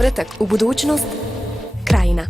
Povratak u budućnost, Krajina.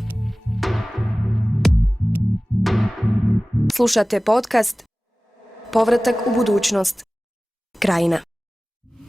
Slušate podcast Povratak u budućnost, Krajina.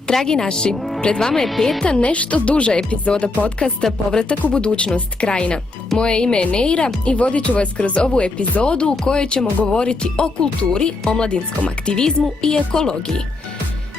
Dragi naši, pred vama je peta nešto duža epizoda podcasta Povratak u budućnost, Krajina. Moje ime je Neira i vodit ću vas kroz ovu epizodu u kojoj ćemo govoriti o kulturi, omladinskom aktivizmu i ekologiji.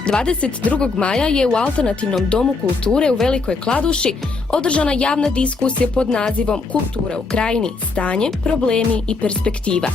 22. maja je u Alternativnom domu kulture u Velikoj Kladuši održana javna diskusija pod nazivom Kultura u Krajini, stanje, problemi i perspektiva.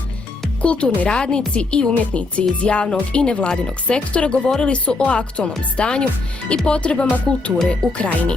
Kulturni radnici i umjetnici iz javnog i nevladinog sektora govorili su o aktualnom stanju i potrebama kulture u Krajini.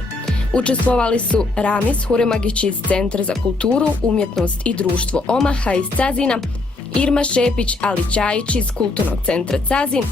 Učestvovali su Ramis Huremagić iz Centra za kulturu, umjetnost i društvo Omaha iz Cazina, Irma Šepić Ali Ćajić iz Kulturnog centra Cazin,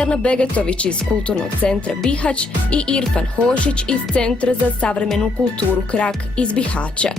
Erna Begatović iz Kulturnog centra Bihać i Irfan Hošić iz Centra za savremenu kulturu Krak iz Bihaća.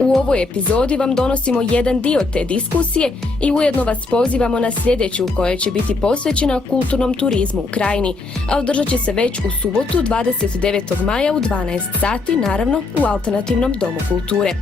U ovoj epizodi vam donosimo jedan dio te diskusije i ujedno vas pozivamo na sljedeću koja će biti posvećena kulturnom turizmu u Krajini, a održat će se već u subotu 29. maja u 12 sati, naravno u Alternativnom domu kulture.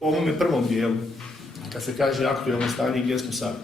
U ovome prvom dijelu, kad se kaže aktualno stanje gdje smo sad.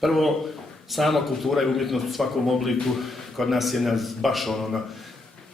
Prvo, sama kultura i umjetnost u svakom obliku kod nas je baš na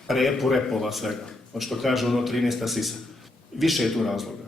repu repova svega. Od što kaže 13. sisa. Više je tu razloga.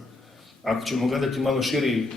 Ako ćemo gledati malo širi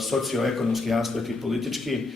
socioekonomski aspekt i politički,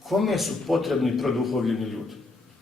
kome su potrebni produhovljeni ljudi?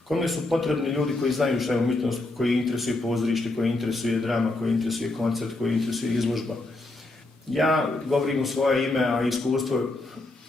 Kome su potrebni ljudi koji znaju šta je umjetnost, koji interesuje pozorište, koji interesuje drama, koji interesuje koncert, koji interesuje izložba? Ja govorim u svoje ime, a iskustvo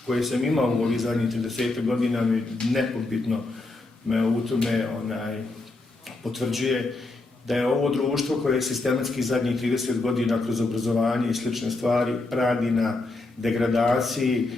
koje sam imao u ovih zadnjih 30 godina mi nepobitno me u tome potvrđuje da je ovo društvo koje je sistematski zadnjih 30 godina kroz obrazovanje i slične stvari radi na degradaciji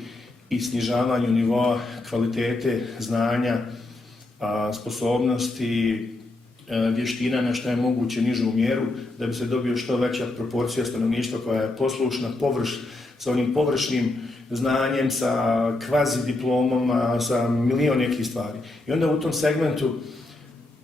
i snižavanju nivoa kvalitete znanja, sposobnosti, vještina na što je moguće nižu mjeru, da bi se dobio što veća proporcija stanovništva koja je poslušna, sa onim površnim znanjem, sa kvazi diplomama, sa milion nekih stvari. I onda u tom segmentu,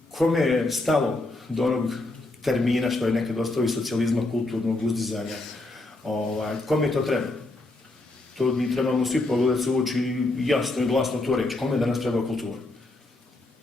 kome je stalo do onog termina što je nekad ostao iz socijalizma, kulturnog uzdizanja, kome to treba? To mi trebamo svi pogledati se u oči i jasno i glasno to reći. Kome danas treba kultura?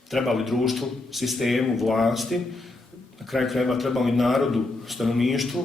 Treba li društvu, sistemu, vlasti, na kraju krajeva treba li narodu, stanovništvu,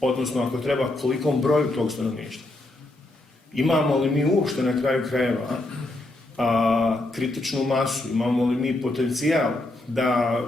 odnosno ako treba kolikom broju tog stanovništva. Imamo li mi uopšte na kraju krajeva kritičnu masu, imamo li mi potencijal da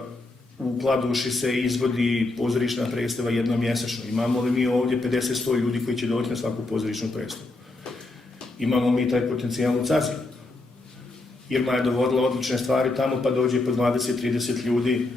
u Kladuši se izvodi pozorišna predstava jednomjesečno, imamo li mi ovdje 50-100 ljudi koji će doći na svaku pozorišnu predstavu. Imamo mi taj potencijal u Cazinu. Irma je dovodila odlične stvari tamo, pa dođe po 20-30 ljudi,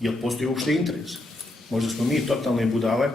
jel postoji uopšte interes? Možda smo mi totalne budale,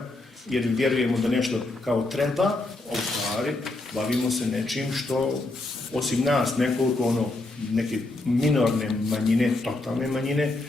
jer vjerujemo da nešto kao treba, a u stvari bavimo se nečim što, osim nas, nekoliko neke minorne manjine, totalne manjine,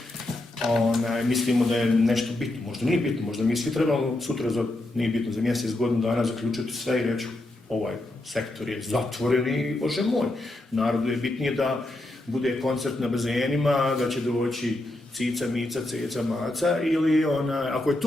mislimo da je nešto bitno. Možda nije bitno, možda mi svi trebamo sutra, nije bitno, za mjesec, godinu dana zaključiti sve i reći ovaj sektor je zatvoren i, Bože moj, narodu je bitnije da bude koncert na bazenima, da će doći cica, mica, ceca, maca, ili ako je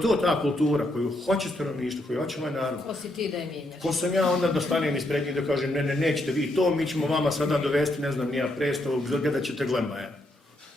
to ta kultura koju hoće stanovništvo, koju hoće ovaj narod. Ko si ti da je mijenjaš? Ko sam ja onda da stanem ispred njih da kažem ne, nećete vi to, mi ćemo vama sada dovesti, ne znam, nija predstavu, gledat ćete glemaja,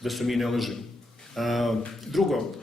da se mi ne lažemo. Drugo,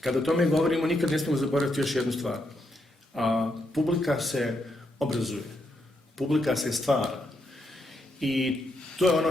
kada o tome govorimo, nikad ne smemo zaboraviti još jednu stvar. Publika se obrazuje, publika se stvara i to je ono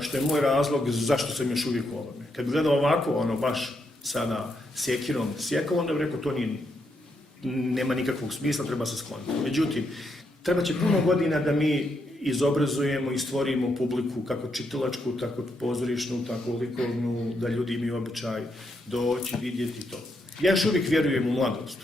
što je moj razlog zašto sam još uvijek u ovome. Kad bi gledao ovako, baš sada sjekirom sjekao, onda bih rekao to nema nikakvog smisla, treba se skloniti. Međutim, treba će puno godina da mi izobrazujemo i stvorimo publiku kako čitalačku, tako pozorišnu, tako likovnu, da ljudi imaju običaj doći, vidjeti to. Ja još uvijek vjerujem u mladost.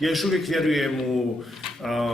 Ja još uvijek vjerujem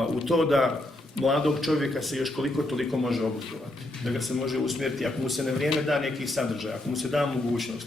u to da mladog čovjeka se još koliko toliko može oblikovati, da ga se može usmjeriti, ako mu se na vrijeme da neki sadržaj, ako mu se da mogućnost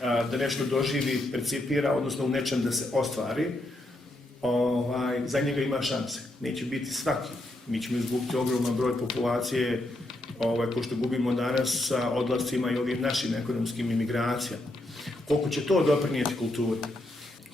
da nešto doživi, percipira, odnosno u nečem da se ostvari, za njega ima šanse. Neće biti svaki. Mi ćemo izgubiti ogroman broj populacije ko što gubimo danas sa odlascima i ovim našim ekonomskim imigracijama. Koliko će to doprinijeti kulturi?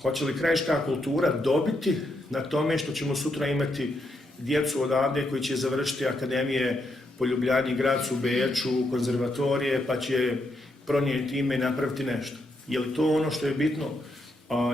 Hoće li krajiška kultura dobiti na tome što ćemo sutra imati djecu odavde koji će završiti akademije po Ljubljani, Gracu, Beču, konzervatorije, pa će pronijeti ime i napraviti nešto? Je li to ono što je bitno?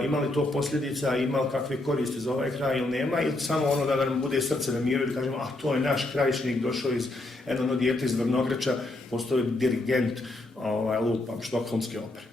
Ima li to posljedica, ima li kakve koristi za ovaj kraj ili nema? Ili samo ono da nam bude srce na miru i da kažemo, to je naš krajišnik, došao iz jedno dijete iz Vrnogreča, postao je dirigent lupam, štokholmske opere.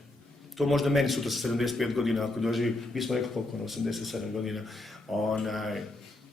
To možda meni sutra sa 75 godina, ako doživi, mi smo rekli koliko, 87 godina,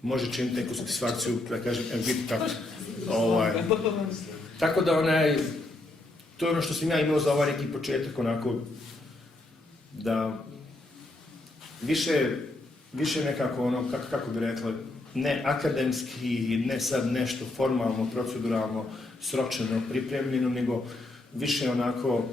može činiti neku satisfakciju, da kažem, biti tako. Tako da, to je ono što sam ja imao za ovaj neki početak, onako, da više nekako, ono, kako bi rekla, ne akademski, ne sad nešto formalno, proceduralno, sročeno, pripremljeno, nego više onako,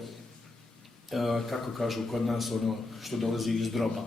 kako kažu kod nas, ono što dolazi iz droba,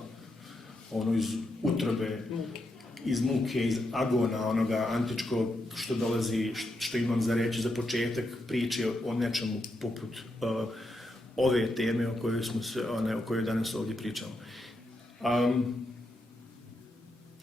ono iz utrobe, iz muke, iz agona, onoga antičkog što dolazi, što imam za reći za početak priče o nečemu poput ove teme o kojoj danas ovdje pričamo.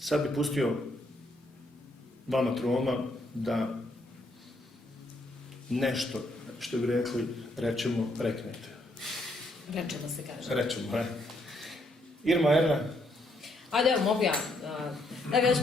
Sad bi pustio vama troma da nešto, što bi rekli, reknete. Rečemo se kaže. Rečemo, Irma, Erna? Ajde, evo, mogu ja. Dakle,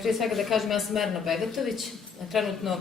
prije svega da kažem, ja sam Erna Begatović. Trenutno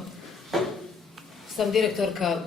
sam direktorka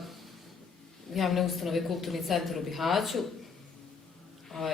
javne ustanove Kulturni centar u Bihaću.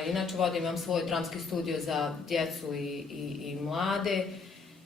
Inače, imam svoj dramski studio za djecu i mlade.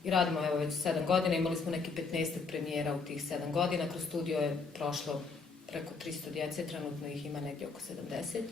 I radimo evo već 7 godina. Imali smo neki 15 premijera u tih 7 godina. Kroz studio je prošlo preko 300 djece, trenutno ih ima negdje oko 70.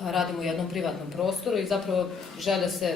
Radimo u jednom privatnom prostoru i zapravo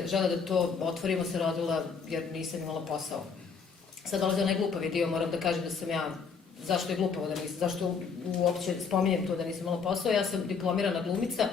žele da to otvorimo se rodila jer nisam imala posao. Sad dolazi onaj glupavi dio, moram da kažem da sam ja, zašto je glupavo da nisam, zašto uopće spominjem to da nisam imala posao, ja sam diplomirana glumica,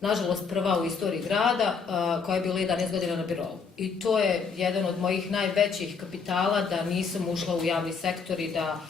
nažalost prva u istoriji grada, koja je bila 11 godina na birou. I to je jedan od mojih najvećih kapitala da nisam ušla u javni sektor i da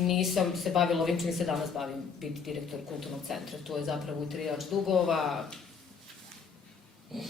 nisam se bavila ovim čim se danas bavim, biti direktor kulturnog centra. To je zapravo utjerivač dugova,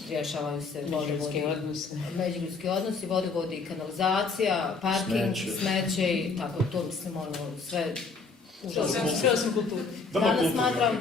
rješavaju se međuljudski odnosi, vodovodi i kanalizacija, parking, smeće i tako to, mislim, sve užasno. Sve osim kulturi.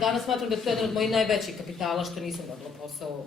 Danas smatram da to je jedan od mojih najvećih kapitala što nisam dobila posao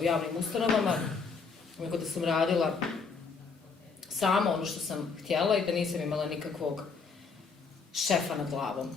u javnim ustanovama, nego da sam radila samo ono što sam htjela i da nisam imala nikakvog šefa nad glavom.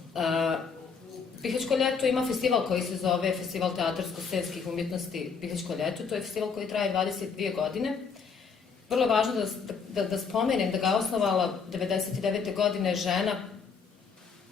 Bihaćko ljeto ima festival koji se zove Festival teatarsko-scenskih umjetnosti Bihaćko ljeto. To je festival koji traje 22 godine. Vrlo je važno da spomenem da ga je osnovala 99. godine žena,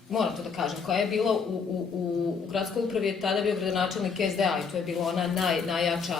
moram to da kažem, koja je bila u gradskoj upravi, je tada bio gradonačelnik SDA i to je bila ona najjača.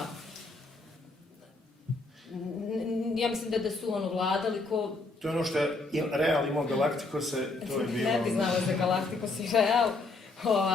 Ja mislim da su vladali ko... To je ono što je Real imao Galaktikose, to je bilo... Ne bi znala za Galaktikos i Real.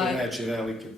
Najjači Real ikad.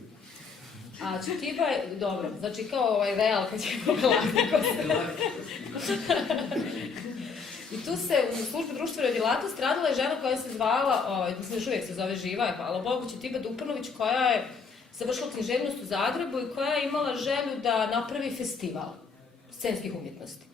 A Čutiba je, dobro, znači kao Real kad je imao Galaktikos. I tu se u službi društvene djelatnosti radila je žena koja se zvala, mislim još uvijek se zove živa, je, hvala Bogu, Čutiba Dupanović, koja je završila književnost u Zagrebu i koja je imala želju da napravi festival scenskih umjetnosti.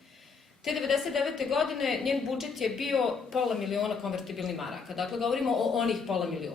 Te 99. godine njen budžet je bio $500.000 konvertibilnih maraka. Dakle, govorimo o onih $500.000.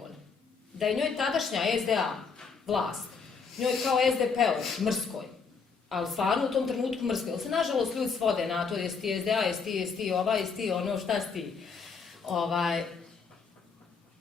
Da je njoj tadašnja SDA vlast, njoj kao SDP-u, mrskoj, ali stvarno u tom trenutku mrskoj, ali se nažalost ljudi svode na to, jesi ti SDA, jesi ti ovaj, jesi ti ono, šta si ti.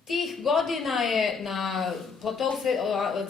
Tih godina je na platovu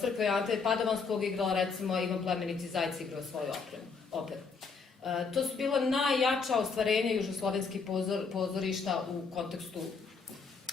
crkve Ante Padovanskog igrala, recimo, Ivan Plemenici Zajec igrao svoju operu. To su bila najjača ostvarenja južoslovenskih pozorišta u kontekstu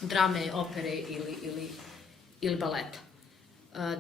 drame, opere ili baleta.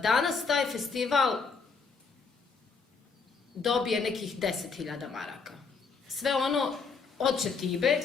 Danas taj festival dobije nekih 10.000 maraka. Sve ono od Četibe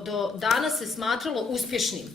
do danas se smatralo uspješnim.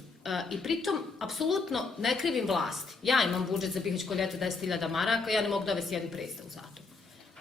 I pritom, apsolutno ne krivim vlasti. Ja imam budžet za Bihaćko ljeto 10.000 maraka, ja ne mogu dovesti jednu predstavu za to.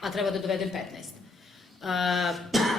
a treba da dovedem 15.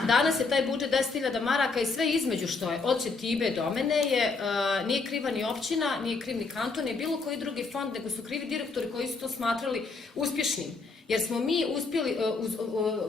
Danas je taj budžet 10.000 maraka i sve između što je od Ćetibe do mene je, nije kriva ni općina, nije kriv ni kanton, ni bilo koji drugi fond, nego su krivi direktori koji su to smatrali uspješnim. Jer smo mi uspjeli,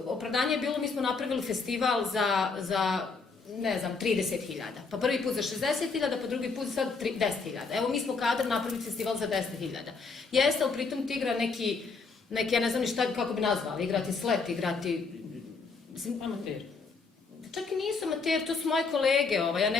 opravdanje je bilo, mi smo napravili festival za ne znam, 30.000. Pa prvi put za 60.000, pa drugi put sad 10.000. Evo mi smo kadar napravili festival za 10.000. Jeste, ali pritom ti igra neki, ja ne znam ni šta, kako bi nazvali, igrati slet, igrati... Amater. Čak i nisu amater, to su moje kolege, ja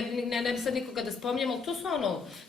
ne bi sad nikoga da spominjem, ali to su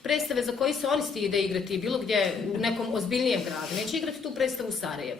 predstave za koji se oni stide igrati bilo gdje u nekom ozbiljnijem gradu. Neće igrati tu predstavu u Sarajevu,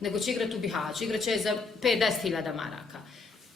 nego će igrati u Bihaću, igraće za 5-10.000 maraka.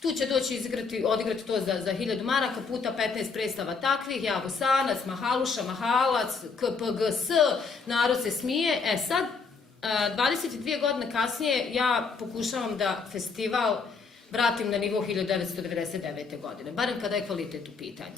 Tu će doći odigrati to za 1.000 maraka puta 15 predstava takvih, ja Bosanac, Mahaluša, Mahalac, KPGS, narod se smije. Sad, 22 godine kasnije, ja pokušavam da festival vratim na nivo 1999. godine, barem kada je kvalitet u pitanju.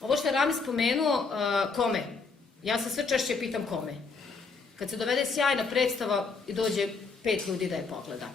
Ovo što je Rami spomenuo, kome? Ja se sve češće pitam kome. Kad se dovede sjajna predstava i dođe 5 ljudi da je pogleda.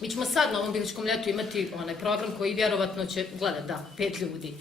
Mi ćemo sad na ovom Bihaćkom ljetu imati onaj program koji vjerovatno će gledati, 5 ljudi.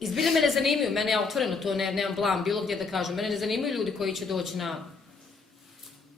Izbilje me ne zanimaju, mene je otvoreno to, nemam blam, bilo gdje da kažem, mene ne zanimaju ljudi koji će doći na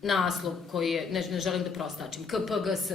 naslov koji je, ne želim da prostačim, KPGS,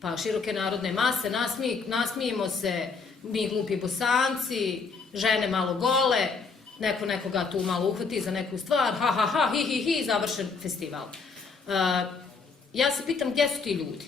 pa široke narodne mase, nasmijemo se, mi glupi Bosanci, žene malo gole, neko nekoga tu malo uhvati za neku stvar, ha ha ha, hi hi hi, završen festival. Ja se pitam gdje su ti ljudi?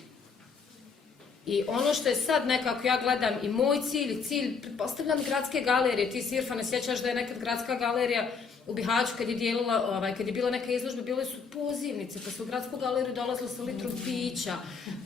I ono što je sad nekako ja gledam i moj cilj, pretpostavljam gradske galerije, ti si Irfane sjećaš da je nekad gradska galerija u Bihaću kad je dijelila, kad je bila neka izložba, bile su pozivnice, pa su u gradsku galeriju dolazila sa litrom pića,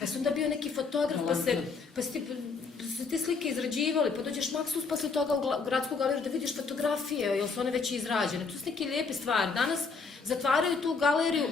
pa su onda bio neki fotograf, pa su te slike izrađivali, pa dođeš maksus posle toga u gradsku galeriju da vidiš fotografije, jer su one već izrađene. To su neke lijepe stvari. Danas zatvaraju tu galeriju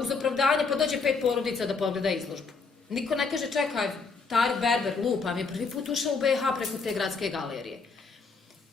uz opravdanje, pa dođe 5 porodica da pogleda izložbu. Niko ne kaže, čekaj, Tarik Berber, lupam, je prvi put ušao u BiH preko te gradske galerije.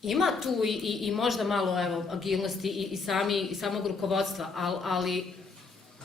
Ima tu i možda malo agilnosti i samog rukovodstva,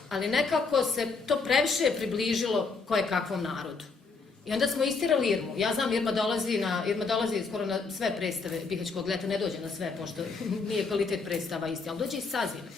ali nekako se to previše približilo koje kakvom narodu. I onda smo istirali Irmu. Ja znam, Irma dolazi skoro na sve predstave Bihaćkog ljeta, ne dođe na sve, pošto nije kvalitet predstava isti, ali dođe iz Sazina.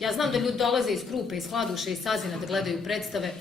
Ja znam da ljudi dolaze iz Krupe, iz Hladuše, iz Sazina da gledaju predstave.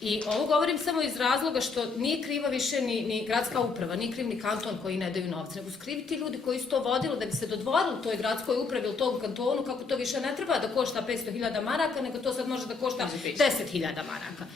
I ovo govorim samo iz razloga što nije kriva više ni gradska uprava, nije kriv ni kanton koji ne daju novce, nego su krivi ti ljudi koji su to vodili da bi se dodvorili toj gradskoj upravi ili tom kantonu, kako to više ne treba da košta 500.000 maraka, nego to sad može da košta 10.000 maraka.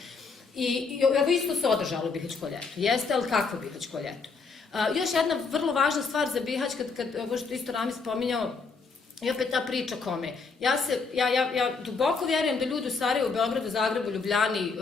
I ovo isto se održalo Bihaćko ljeto. Jeste, ali kako Bihaćko ljeto? Još jedna vrlo važna stvar za Bihać, kad ovo što isto Rami spominjao, i opet ta priča kome. Ja duboko vjerujem da ljudi u Sarajevu, Beogradu, Zagrebu, Ljubljani,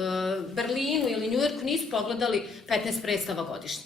Berlinu ili Njujorku nisu pogledali 15 predstava godišnje.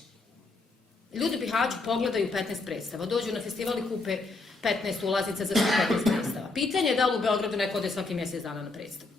Ljudi u Bihaću pogledaju 15 predstava, dođu na festival i kupe 15 ulaznica za 15 predstava. Pitanje je da li u Beogradu neko ode svaki mjesec dana na predstavu.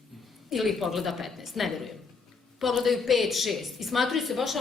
Ili pogleda 15, ne vjerujem. Pogledaju 5, 6 i smatruju se baš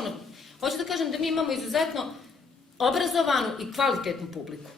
hoću da kažem da mi imamo izuzetno obrazovanu i kvalitetnu publiku.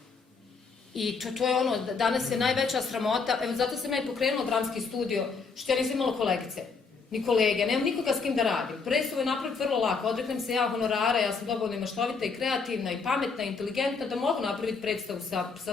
I to je danas je najveća sramota, evo zato sam ja i pokrenula dramski studio, što ja nisam imala kolegice, ni kolege, nemam nikoga s kim da radim. Predstavu je napraviti vrlo lako, odreknem se ja honorara, ja sam dovoljno i maštovita i kreativna i pametna i inteligentna da mogu napraviti predstavu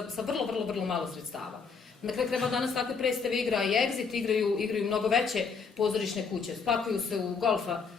sa vrlo malo sredstava. Na kraju krajeva danas takve predstave igra i Exit, igraju mnogo veće pozorišne kuće, spakuju se u Golfa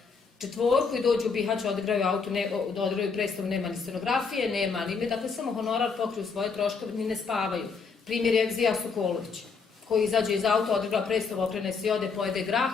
4 i dođu u Bihać, odigraju predstavu, nema ni scenografije, nema ni, dakle samo honorar, pokriju svoje troškove, ni ne spavaju. Primjer je Zija Sokolović, koji izađe iz auta, odigra predstavu, okrene se i ode, pojede grah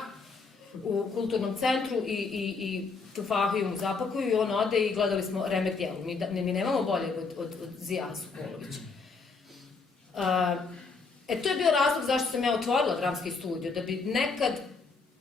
u kulturnom centru i tufahiju mu zapakuju i on ode i gledali smo remek djelu. Mi nemamo bolje od Zija Sokolovića. To je bio razlog zašto sam ja otvorila dramski studio, da bi nekad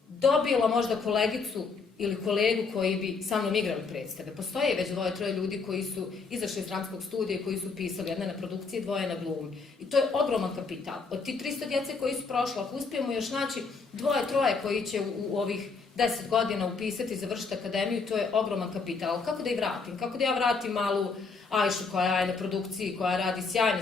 dobila možda kolegicu ili kolegu koji bi sa mnom igrali predstave. Postoje već 2-3 ljudi koji su izašli iz dramskog studija i koji su pisali, jedna na produkciji, 2 na glumi. I to je ogroman kapital. Od ti 300 djece koji su prošli, ako uspijemo još naći 2-3 koji će u ovih 10 godina upisati i završiti akademiju, to je ogroman kapital. Kako da ih vratim? Kako da ja vratim malu Ajšu koja je na produkciji, koja radi sjajne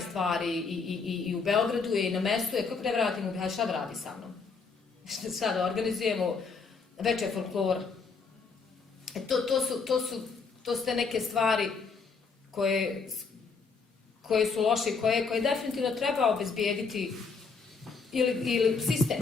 stvari i u Beogradu i na mestu, kako da je vratim u Bihać, šta da radi sa mnom? Šta da organizujemo veče folklor. To su te neke stvari koje su loše, koje definitivno treba obezbijediti ili sistem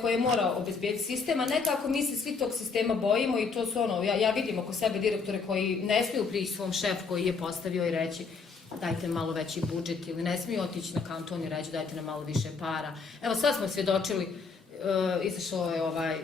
koje mora obezbijediti sistem, a nekako mi se svi tog sistema bojimo i to su ja vidim oko sebe direktore koji ne smiju prići svom šefu koji je postavio i reći dajte malo veći budžet ili ne smiju otići na kanton i reći dajte nam malo više para. Evo sad smo svjedočili, izašao je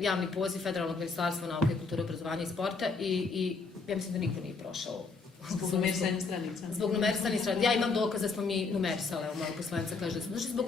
javni poziv Federalnog ministarstva nauke, kulture, obrazovanja i sporta i ja mislim da niko nije prošao. Zbog numerisanja stranica. Zbog numerisanja stranica. Ja imam dokaz da smo mi numerisale, moja poslanica kaže da smo. Znači, zbog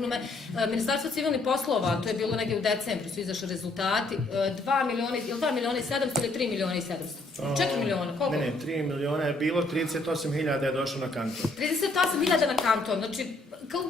Ministarstva civilnih poslova, to je bilo negdje u decembru, su izašli rezultati, 2 miliona i 700 ili 3 miliona i 700? 4 miliona, koliko? Ne, 3 miliona je bilo, 38.000 je došlo na kanton. 38.000 na kanton, znači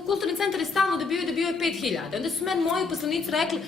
kulturni centar je stalno dobio je 5.000. Onda su meni moji poslanici rekli,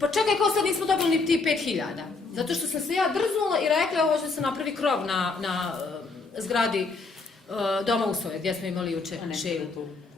pa čekaj, kao sad nismo dobili ni ti 5.000. Zato što sam se ja drznula i rekla, hoće da se napravi krov na zgradi Doma usvoje, gdje smo imali juče šeju.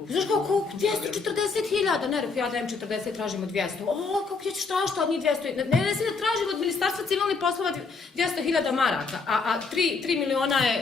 Znaš kako, 240.000, ne rekao, ja dajem 40, tražimo 200. O, kako ćeš šta, od njih 200? Ne se da tražimo od Ministarstva civilnih poslova 200.000 maraka, a 3 miliona je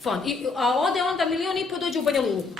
fond. A ode onda 1,5 miliona dođe u Banja Luku.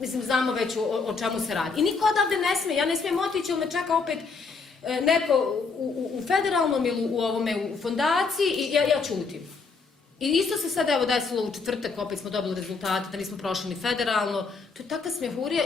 Mislim, znamo već o čemu se radi. I niko odavde ne smije, ja ne smijem otići, me čeka opet neko u federalnom ili u fondaciji i ja ćutim. I isto se sad evo desilo u četvrtak, opet smo dobili rezultate, da nismo prošli ni federalno. To je takva smjehurija,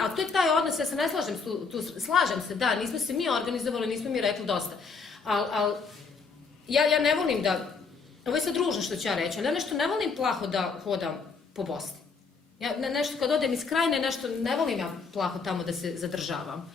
a to je taj odnos, ja se ne slažem tu, slažem se, da, nismo se mi organizovali, nismo mi rekli dosta. Ali ja ne volim da, ovo je sad ružno što ću ja reći, ali ja nešto ne volim plaho da hodam po Bosni. Ja nešto kad odem iz Krajine, nešto ne volim ja plaho tamo da se zadržavam.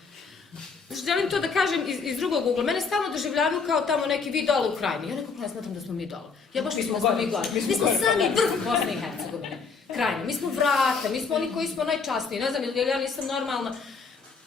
Znači, želim to da kažem iz drugog ugla. Mene stalno doživljavaju kao tamo neki vi dole u Krajini. Ja nekako ne smatram da smo mi dole. Ja baš mislim da smo mi gore. Mi smo sami vrh Bosne i Hercegovine. Krajine. Mi smo vrata, mi smo oni koji smo najčasniji. Ne znam, jer ja nisam normalna.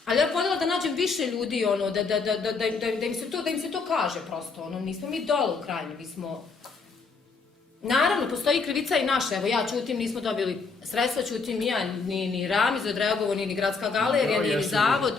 Ali ja voljela da nađem više ljudi, da im se to kaže prosto. Nismo mi dole u Krajini, mi smo... Naravno, postoji krivica i naša. Evo, ja ćutim, nismo dobili sredstva, ćutim i ja, ni Ramiz odreagovao, ni Gradska galerija, ni Zavod.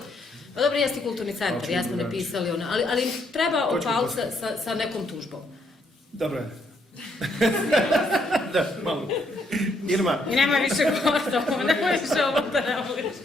Pa dobro, jeste kulturni centar, jesmo napisali ono, ali treba opaliti sa nekom tužbom. Dobro. Da, malo. Irma. I nema više gotovo, nema više ovo da ne voliš.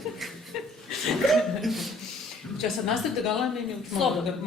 Ću ja sad nastaviti da galamim ili mogu da...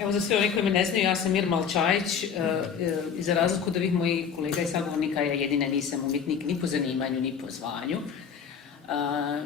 Evo za sve oni koji me ne znaju, ja sam Irma Alčajić i za razliku od ovih mojih kolega i sagovornika ja jedina nisam umjetnik ni po zanimanju, ni po zvanju.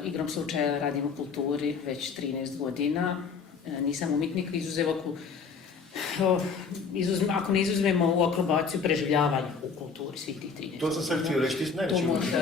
Igrom slučaja radim u kulturi već 13 godina. Nisam umjetnik, ako ne izuzmemo u akrobaciju preživljavanja u kulturi svih tih 13 godina. To sam sad htio reći, ti si najveći umjetnik.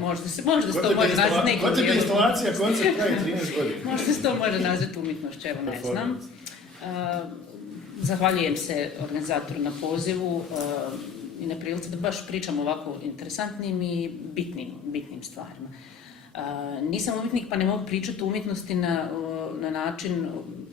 Možda se to može nazvati nekim dijelom. Kod je instalacija koncert traje 13 godina. Možda se to može nazvati umjetnošću, evo ne znam. Zahvaljujem se organizatoru na pozivu i na prilici da baš pričam ovako interesantnim i bitnim stvarima. Nisam umjetnik pa ne mogu pričati o umjetnosti na način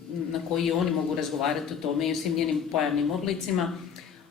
na koji oni mogu razgovarati o tome i o svim njenim pojavnim oblicima,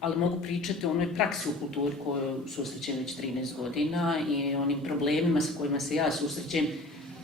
ali mogu pričati o onoj praksi u kulturi koju susrećem već 13 godina i onim problemima sa kojima se ja susrećem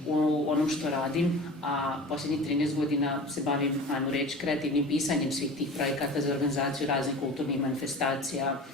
u onom što radim, a posljednjih 13 godina se bavim, ajmo reći, kreativnim pisanjem svih tih projekata za organizaciju raznih kulturnih manifestacija,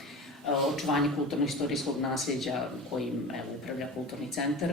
očuvanje kulturno-istorijskog nasljeđa kojim upravlja kulturni centar.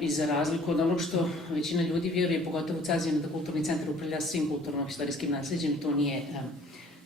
I za razliku od onog što većina ljudi vjeruje, pogotovo u Cazijanu, da kulturni centar upravlja svim kulturno-istorijskim nasljeđem, to nije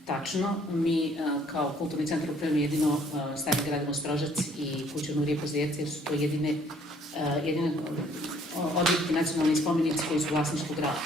tačno. Mi kao kulturni centar upravljamo jedino Stari grad Ostrožac i kuću Nurije Kozlijerca, jer su to jedine objekti nacionalni spomenici koji su vlasništvu grada.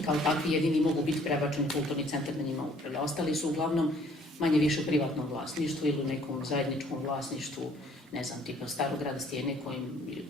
I kao takvi jedini mogu biti prebačeni kulturni centar da njima upravlja. Ostali su uglavnom manje više u privatnom vlasništvu ili u nekom zajedničkom vlasništvu, ne znam, tipa Starog grada Stijene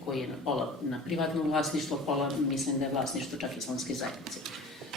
koji je pola na privatnom vlasništvu, pola mislim da je vlasništvo čak islamske zajednice.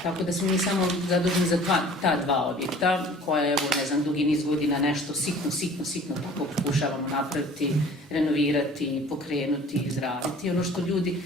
Tako da smo mi samo zaduženi za ta dva objekta koja, evo, ne znam, dugi niz godina nešto sitno tako pokušavamo napraviti, renovirati, pokrenuti, izraditi. Ono što ljudi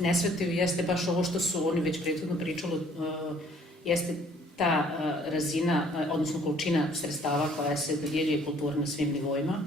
ne shvataju jeste baš ovo što su oni već prethodno pričali, jeste ta razina, odnosno količina sredstava koja se dodjeljuje kulturi na svim nivoima,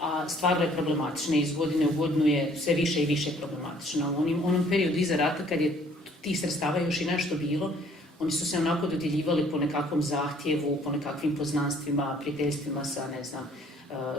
a stvarno je problematična. Iz godine u godinu je sve više i više problematična. U onom periodu iza rata kad je tih sredstava još i nešto bilo, oni su se onako dodjeljivali po nekakvom zahtjevu, po nekakvim poznanstvima, prijateljstvima sa, ne znam,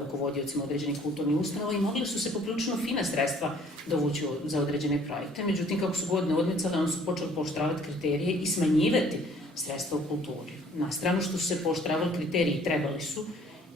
rukovodiocima određenih kulturnih ustanova i mogli su se poprilično fina sredstva dovući za određene projekte. Međutim, kako su godine odmicale, oni su počeli pooštravati kriterije i smanjivati sredstva u kulturi. Na stranu što su se pooštravali kriteriji, trebali su,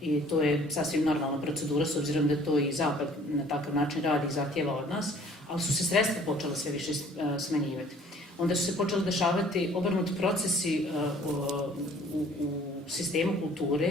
i to je sasvim normalna procedura, s obzirom da to i Zapad na takav način radi i zahtjeva od nas, ali su se sredstva počela sve više smanjivati. Onda su se počeli dešavati obrnuti procesi u sistemu kulture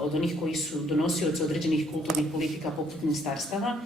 od onih koji su donosioci određenih kulturnih politika poput ministarstava.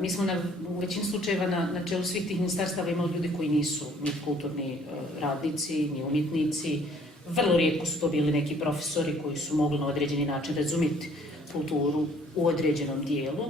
Mi smo u većini slučajeva na čelu svih tih ministarstava imali ljudi koji nisu ni kulturni radnici, ni umjetnici. Vrlo rijetko su to bili neki profesori koji su mogli na određeni način razumjeti kulturu u određenom dijelu.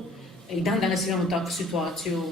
I dan danas imamo takvu situaciju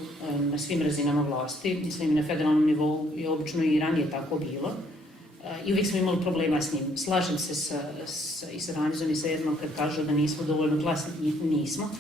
na svim razinama vlasti, mislim na federalnom nivou je obično i ranije tako bilo. I uvijek smo imali problema s njim. Slažem se i sa Ranizom i sa jednom kad kažu da nismo dovoljno glasni, nismo.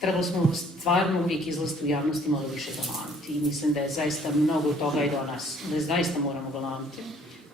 Trebali smo stvarno uvijek izlaziti u javnosti malo više galamiti. I mislim da je zaista mnogo toga i do nas, da zaista moramo galamiti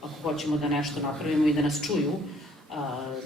ako hoćemo da nešto napravimo i da nas čuju,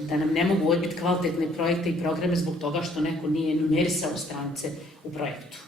da nam ne mogu odbiti kvalitetne projekte i programe zbog toga što neko nije numerisao stranice u projektu.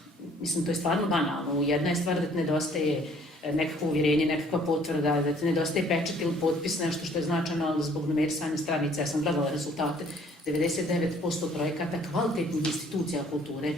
Mislim, to je stvarno banalno. Jedna je stvar da ti nedostaje nekakvo uvjerenje, nekakva potvrda, da ti nedostaje pečat ili potpis, nešto što je značajno, ali zbog numerisanja stranica, ja sam gledala rezultate, 99% projekata kvalitetnih institucija kulture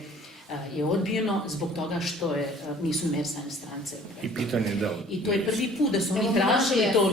je odbijeno zbog toga što nisu numerisane stranice. I pitanje je da li. I to je prvi put da su oni tražili to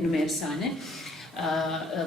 numerisanje.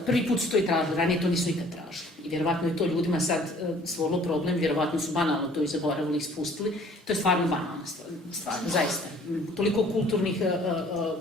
Prvi put su to i tražili, ranije to nisu nikad tražili. I vjerovatno je to ljudima sad stvorilo problem, vjerovatno su banalno to i zaboravili i ispustili. To je stvarno banalna stvar, zaista. Toliko kulturnih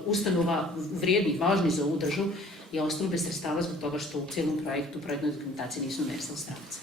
ustanova vrijednih, važnih za ovu državu je ostalo bez sredstava zbog toga što u cijelom projektu, projektnoj dokumentaciji nisu numerisali stranice.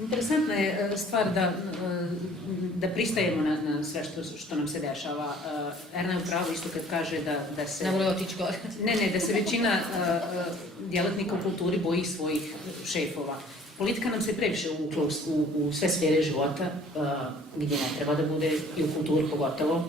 Interesantna je stvar da pristajemo na sve što nam se dešava. Erna je upravo isto kad kaže da se... Ne vole otići gore. Ne, da se većina djelatnika u kulturi boji svojih šefova. Politika nam se previše uvukla u sve sfere života, gdje ne treba da bude, i u kulturi pogotovo.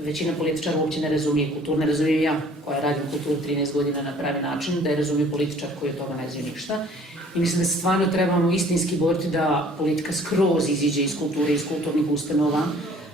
Većina političara uopće ne razumije kulturu, ne razumijem ja koja radim u kulturi 13 godina na pravi način, da je razumije političar koji od toga ne razumije ništa. I mislim da se stvarno trebamo istinski boriti da politika skroz iziđe iz kulture, iz kulturnih ustanova,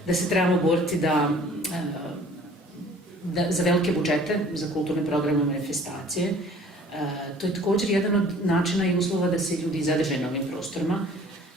da se trebamo boriti za velike budžete, za kulturne programe i manifestacije. To je također jedan od načina i uslova da se ljudi zadrže na ovim prostorima.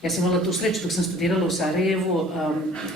Ja sam imala tu sreću dok sam studirala u Sarajevu,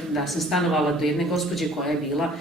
da sam stanovala do jedne gospođe koja je bila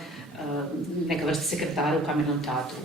neka vrsta sekretara u Kamernom teatru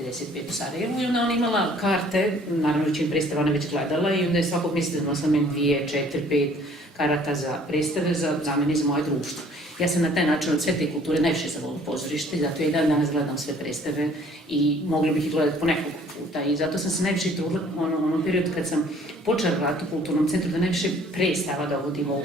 55 u Sarajevu, i onda ona imala karte, naravno čim predstava ona već gledala, i onda je svakog mjeseca donosila meni 2, 4, 5 karata za predstave za mene i za moje društvo. Ja sam na taj način od sve te kulture najviše zavolila pozorište, zato ja i dan danas gledam sve predstave i mogla bih ih gledati po nekoliko puta, i zato sam se najviše trudila u onom periodu kad sam počela raditi u kulturnom centru da najviše predstava dovodimo u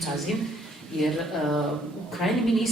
Cazin, jer u Krajini mi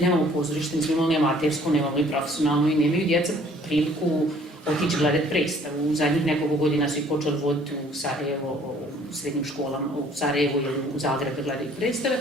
nemamo pozorište, nismo imali amatersku, nemamo i profesionalnu, i nemaju djeca priliku otići gledati predstavu. U zadnjih nekoliko godina su ih počeli voditi u Sarajevo, u srednjim školama, u Sarajevu ili u Zagrebu gledaju predstave.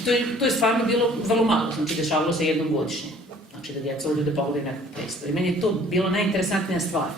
I to je stvarno bilo vrlo malo, znači dešavalo se jednom godišnje. Znači da djeca ovdje da pogledaju nekakvu predstavu. I meni je to bila najinteresantnija stvar.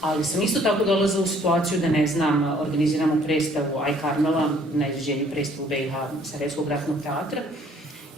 Ali sam isto tako dolazila u situaciju da, ne znam, organiziramo predstavu Aj Karmela na izvođenju predstavu BiH Sarajevskog ratnog teatra,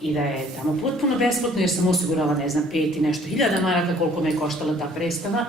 i da je tamo potpuno besplatno, jer sam osigurala, ne znam, 5 i nešto hiljada maraka koliko me je koštala ta predstava,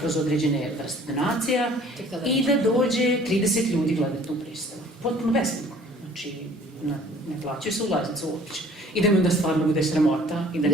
kroz određene vrste donacija, i da dođe 30 ljudi gledati tu predstavu. Potpuno besplatno. Znači, ne plaćaju se ulaznicu uopće. I da mi onda stvarno bude sramota, i da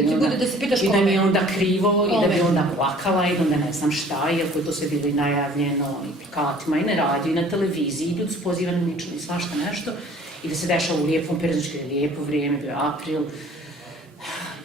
mi je onda krivo, i da bi onda plakala, i onda ne znam šta, iako je to sve bilo i najavljeno, i plakatima, i na radiju, i na televiziji, i ljudi su pozivani ničem, i svašta nešto, i da se dešava u lijepom periodu, znači je lijepo vrijeme, bio je april,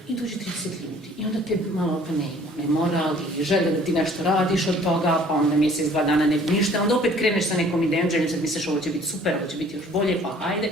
i dođe 30 ljudi. I onda te malo pa ne moral i želja da ti nešto radiš od toga, pa onda mjesec, 2 dana ne ništa, onda opet kreneš sa nekom idejom, želim sad misliš ovo će biti super, ovo će biti još bolje, pa ajde.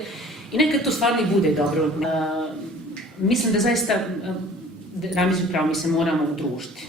I nekad to stvarno i bude dobro. Mislim da zaista, Ramiz upravo, mi se moramo udružiti,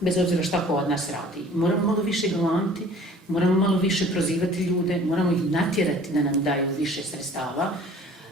bez obzira šta ko od nas radi. Moramo malo više galamiti, moramo malo više prozivati ljude, moramo ih natjerati da nam daju više sredstava.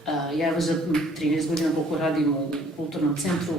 Ja evo za 13 godina koliko radim u kulturnom centru,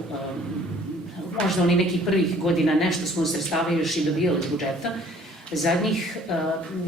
možda oni nekih prvih godina nešto smo sredstava još i dobijali iz budžeta. Zadnjih,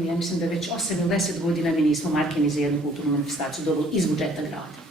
ja mislim da već 8 ili 10 godina mi nismo markeni za jednu kulturnu manifestaciju dobili iz budžeta grada.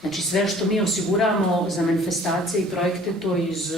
Znači sve što mi osiguramo za manifestacije i projekte, to iz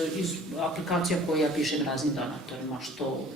aplikacija koje ja pišem raznim donatorima, što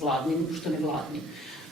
vladnim, što nevladnim,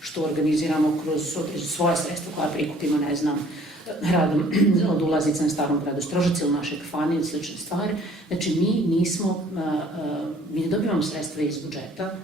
što organiziramo kroz svoje sredstva koja prikupimo, ne znam, radom od ulaznica na Starom gradu Strožac ili našeg Fani ili slične stvari. Znači mi ne dobivamo sredstva iz budžeta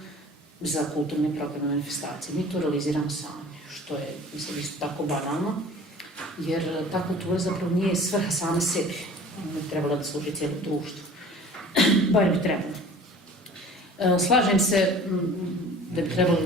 za kulturne programe manifestacije. Mi to realiziramo sami, što je, mislim, isto tako banalno, jer ta kultura zapravo nije svrha sama sebi. Ona bi trebala da služi cijelom društvu. Bar bi trebalo. Slažem se da bi trebalo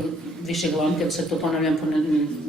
više galamiti, evo sad to ponavljam po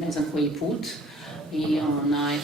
ne znam koji put. I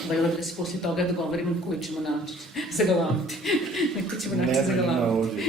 valjda da se poslije toga dogovorimo koji ćemo naći za galamiti. Neko ćemo naći za galamiti. Nema ovdje.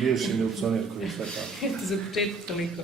Bivši milcioner koji je sve tako. Eto, za početak toliko.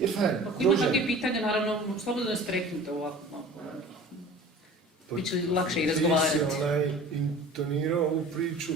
Irfan, Ako ima kakve pitanja, naravno, slobodno nas preknite ovako. Biće lakše i razgovarati. Ti si intonirao ovu priču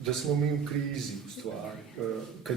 da smo mi u krizi, u stvari.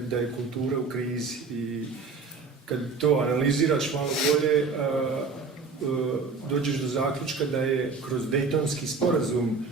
Da je kultura u krizi. I kad to analiziraš malo bolje, dođeš do zaključka da je kroz Dejtonski sporazum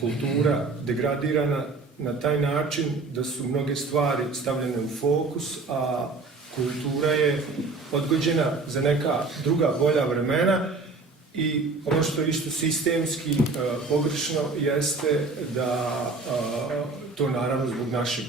kultura degradirana na taj način da su mnoge stvari stavljene u fokus, a kultura je odgođena za neka druga bolja vremena. I ono što je isto sistemski pogrešno jeste da to naravno zbog našeg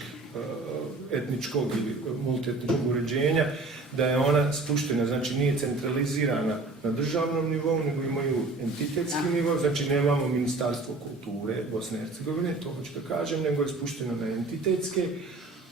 etničkog ili multietničkog uređenja, da je ona spuštena, znači nije centralizirana na državnom nivou, nego imaju entitetski nivo, znači nemamo Ministarstvo kulture Bosne i Hercegovine, to hoću da kažem, nego je spušteno na entitetske,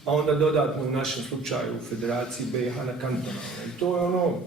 a onda dodatno u našem slučaju u Federaciji BiH na kantonalne. I to je ono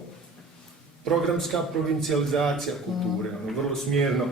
programska provincijalizacija kulture, ono vrlo smjerno.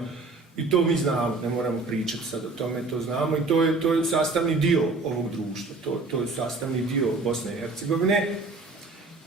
I to mi znamo, ne moramo pričati sad o tome, to znamo i to je sastavni dio ovog društva, to je sastavni dio Bosne i Hercegovine.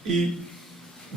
I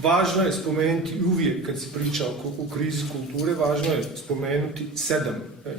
važno je spomenuti uvijek kad se priča o krizi kulture, važno je spomenuti 7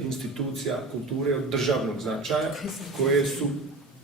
institucija kulture od državnog značaja koje su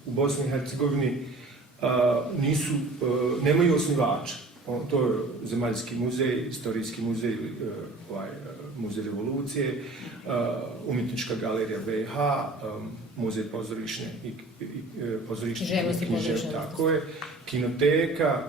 u Bosni i Hercegovini nemaju osnivača. To je Zemaljski muzej, Istorijski muzej, Muzej revolucije, Umjetnička galerija BiH, Muzej pozorišne i književnosti, tako je, Kinoteka,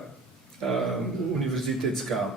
Univerzitetska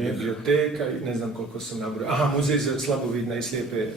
biblioteka i ne znam koliko sam nabrojao. Muzej za slabovidne i slijepe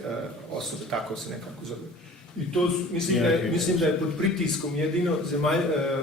osobe, tako se nekako zove. I to mislim da je pod pritiskom jedino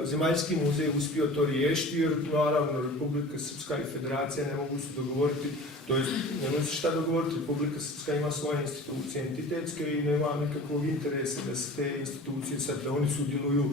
Zemaljski muzej uspio to riješiti, jer naravno Republika Srpska i Federacija ne mogu se dogovoriti, to jest ne mogu se šta dogovoriti, Republika Srpska ima svoje institucije entitetske i nema nekakvog interesa da se te institucije sad, da oni sudjeluju,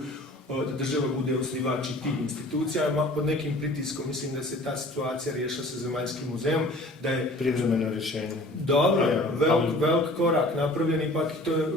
da država bude osnivač i tih institucija, pod nekim pritiskom mislim da se ta situacija riješa sa Zemaljskim muzejom, da je privremeno rješenje. Dobro, velik korak napravljen, ipak to je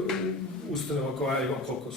ustanova koja ima koliko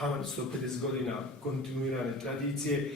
150 godina kontinuirane tradicije.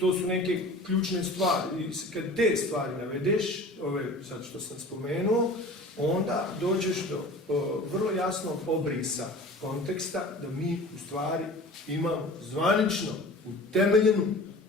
To su neke ključne stvari. I kad te stvari navedeš, ove sad što sam spomenuo, onda dođeš do vrlo jasnog obrisa konteksta da mi u stvari imamo zvanično utemeljenu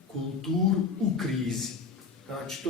kulturu u krizi. Znači,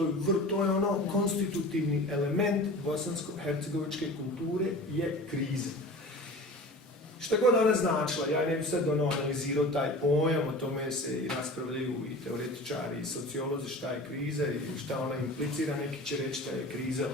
to je ono konstitutivni element bosansko-hercegovičke kulture je kriza. Šta god ona značila, ja ne bih sad analizirao taj pojam, o tome se i raspravljaju i teoretičari i sociolozi šta je kriza i šta ona implicira, neki će reći da je kriza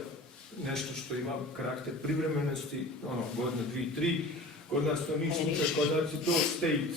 nešto što ima karakter privremenosti, godina, 2, 3, kod nas to nisu, kod nas je to state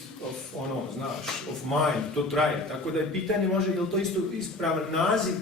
of mind, to traje, tako da je pitanje može, je li to isto ispravan naziv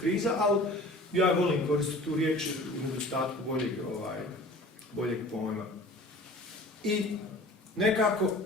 kriza, ali ja volim koristiti tu riječ u nedostatku boljeg pojma. I nekako,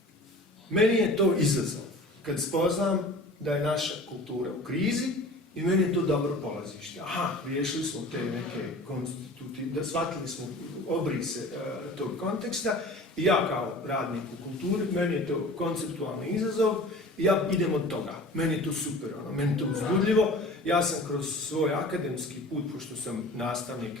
meni je to izazov, kad spoznam da je naša kultura u krizi i meni je to dobro polazište. Riješili smo te neke konstitutive, shvatili smo obrise tog konteksta i ja kao radnik u kulturi, meni je to konceptualni izazov Ja idem od toga, meni je to super, meni je to uzbudljivo. Ja sam kroz svoj akademski put, pošto sam nastavnik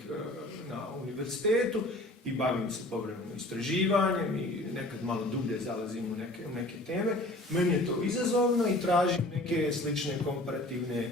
na univerzitetu i bavim se povremeno istraživanjem i nekad malo dublje zalazim u neke teme, meni je to izazovno i tražim neke slične komparativne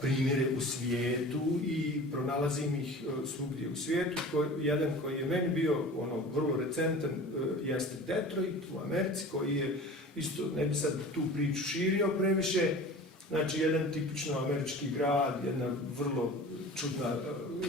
primjere u svijetu i pronalazim ih svugdje u svijetu. Jedan koji je meni bio vrlo recentan jeste Detroit u Americi, koji je isto, ne bi sad tu priču širio previše, znači jedan tipično američki grad, jedna vrlo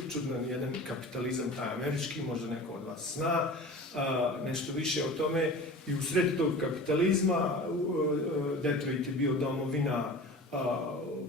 čudan jedan kapitalizam taj američki, možda neko od vas zna, nešto više o tome. I u sred tog kapitalizma Detroit je bio domovina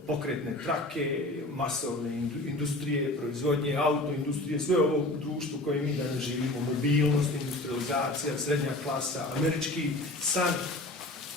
pokretne trake, masovne industrije, proizvodnje, autoindustrije, sve ovo u društvu koje mi danas živimo, mobilnost, industrializacija, srednja klasa, američki san.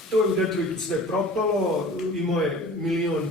To je u Detroitu sve propalo, imao je 1,5 milijuna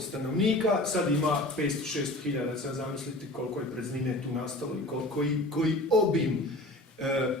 stanovnika, sad ima 500-600 sad zamislite koliko je praznine tu nastalo i koji obim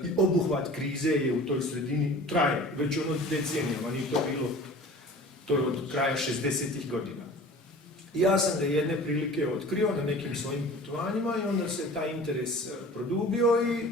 i obuhvat krize je u toj sredini traje, već decenijama, nije to bilo, to je od kraja 60-ih godina. Ja sam da jedne prilike otkrio na nekim svojim putovanjima i onda se taj interes produbio i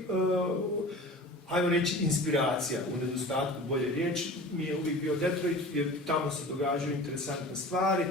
ajmo reći, inspiracija, u nedostatku bolje riječi, mi je uvijek bio Detroit, jer tamo se događaju interesantne stvari,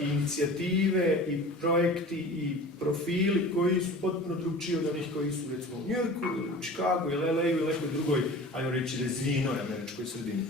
i inicijative, i projekti, i profili koji su potpuno drugčiji od onih koji su recimo u New Yorku, ili u Chicagu, ili LA, ili nekoj drugoj, ajmo reći, razvijenoj američkoj sredini.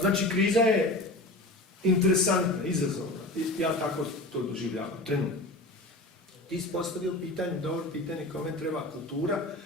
Znači, kriza je interesantna, izazovna, ja tako to doživljavam, trenutno. Ti si postavio pitanje, dobro pitanje, kome treba kultura.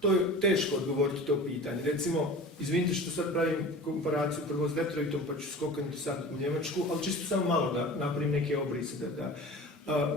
To je teško odgovoriti to pitanje. Recimo, izvinite što sad pravim komparaciju prvo s Detroitom, pa ću skoknuti sad u Njemačku, ali čisto samo malo da napravim neke obrise.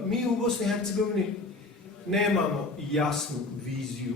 Mi u Bosni i Hercegovini nemamo jasnu viziju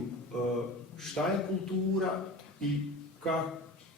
šta je kultura i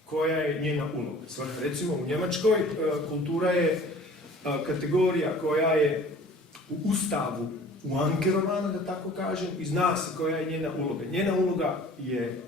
koja je njena uloga. Recimo, u Njemačkoj kultura je kategorija koja je u Ustavu uankerovana, da tako kažem, i zna se koja je njena uloga. Njena uloga je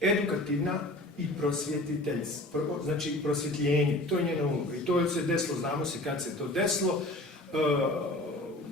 edukativna i prosvjetiteljstva, znači prosvjetljenje, to je njena uloga. I to se desilo, znamo se kad se to desilo,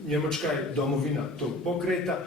Njemačka je domovina tog pokreta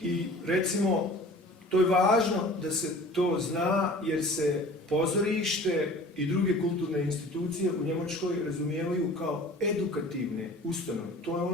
i recimo, to je važno da se to zna jer se pozorište i druge kulturne institucije u Njemačkoj razumijevaju kao edukativne ustanove. To je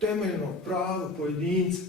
temeljno pravo pojedinca.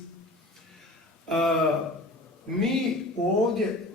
Mi ovdje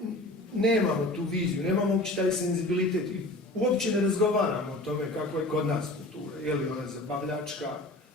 nemamo tu viziju, nemamo uopće taj senzibilitet i uopće ne razgovaramo o tome kako je kod nas kultura. Je li ona zabavljačka,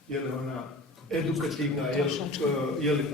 je li ona edukativna, je li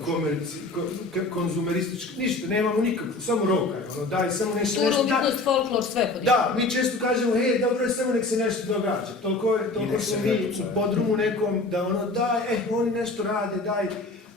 konzumeristička, ništa, nemamo nikakvu, samo rokaj, daj samo nešto. Kulturu, umjetnost, folklor, sve podijemo. Da, mi često kažemo, hej, dobro je samo nek se nešto događa, toliko smo mi u podrumu nekom, da daj, oni nešto rade, daj,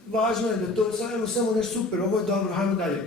važno je da to, samo nešto super, ovo je dobro, hajmo dalje.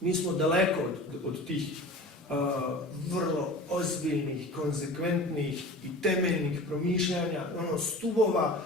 Mi smo daleko od tih vrlo ozbiljnih, konsekventnih i temeljnih promišljanja, stubova.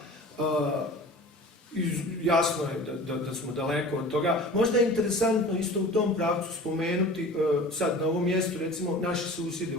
Jasno je da smo daleko od toga. Možda je interesantno isto u tom pravcu spomenuti sad na ovom mjestu recimo naši susjede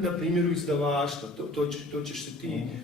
na primjeru izdavaštva,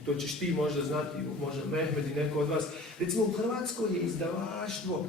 to ćeš ti možda znati, možda Mehmed i neko od vas. Recimo u Hrvatskoj je izdavaštvo,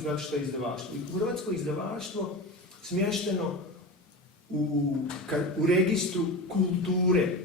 znate što je izdavaštvo? U Hrvatskoj je izdavaštvo smješteno u registru kulture.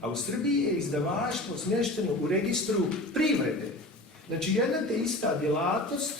A u Srbiji je izdavaštvo smješteno u registru privrede. Znači, jedna te ista djelatnost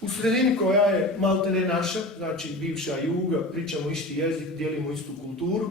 u sredini koja je maltene naša, znači bivša Juga, pričamo isti jezik, dijelimo istu kulturu.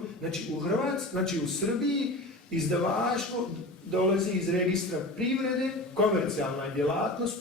Znači, u Srbiji izdavaštvo dolazi iz registra privrede, komercijalna je djelatnost,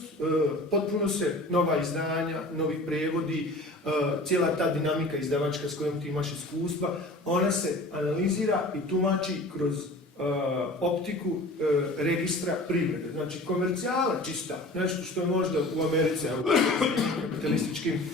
potpuno se nova izdanja, novi prevodi, cijela ta dinamika izdavačka s kojom ti imaš iskustva, ona se analizira i tumači kroz optiku registra privrede. Znači komercijala čista, nešto što je možda u Americi, u kapitalističkim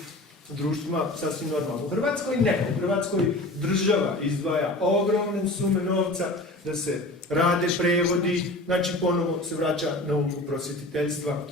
društvima sasvim normalno. U Hrvatskoj ne. U Hrvatskoj država izdvaja ogromne sume novca da se rade prevodi, znači ponovo se vraća na ulogu prosvjetiteljstva,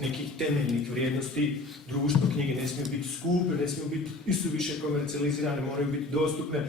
nekih temeljnih vrijednosti društva. Knjige ne smiju biti skupe, ne smiju biti isuviše komercijalizirane, moraju biti dostupne.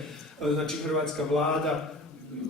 Znači, hrvatska vlada,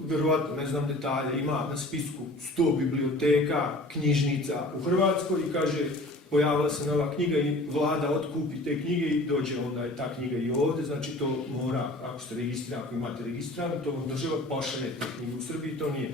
vjerovatno, ne znam detalje, ima na spisku 100 biblioteka, knjižnica u Hrvatskoj i kaže, pojavila se nova knjiga i vlada otkupi te knjige i dođe onda je ta knjiga i ovdje, znači to mora, ako ste registrirani, ako imate registrirano, to vam država pošalje te knjige u Srbiji, to nije.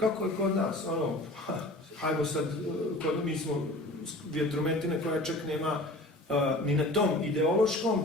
Kako je kod nas? Hajmo sad, mi smo vjetrometina koja čak nema ni na tom ideološkom,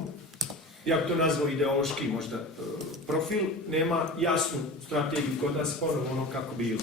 ja bih to nazvao ideološki možda profil, nema jasnu strategiju kod nas ponovno kako bilo.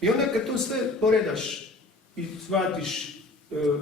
I onda kad to sve poredaš i shvatiš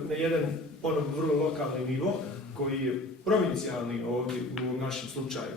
na jedan ponovno vrlo lokalni nivo, koji je provincijalni ovdje u našem slučaju,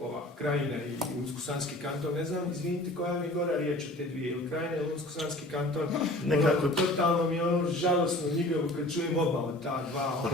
ova Krajina i Unsko-Sanski kanton, ne znam, izvinite koja mi gora riječ o te dvije, ili Krajina ili Unsko-Sanski kanton, nekako totalno mi je žalosno njegov kad čujem oba od ta dva,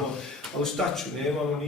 ali šta ću, nemamo,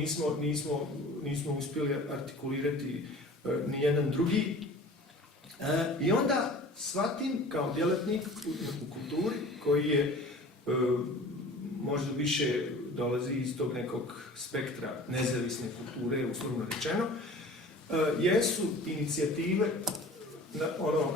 nismo uspjeli artikulirati ni jedan drugi. I onda shvatim kao djelatnik u kulturi koji je možda više dolazi iz tog nekog spektra nezavisne kulture, uslovno rečeno, jesu inicijative,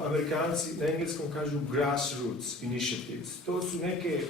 Amerikanci na engleskom kažu grassroots initiatives. To su neke,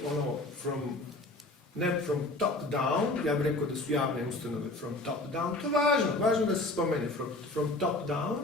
ne from top down, ja bih rekao da su javne ustanove from top down, to je važno da se spomene from top down,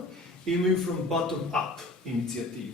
imaju from bottom up inicijative.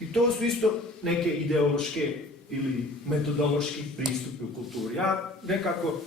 I to su isto neke ideološke ili metodološki pristupi u kulturi. Ja nekako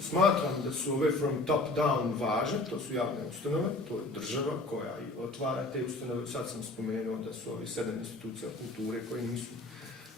smatram da su ove from top down važne, to su javne ustanove, to je država koja i otvara te ustanove. Sad sam spomenuo da su ovi 7 institucija kulture koje nisu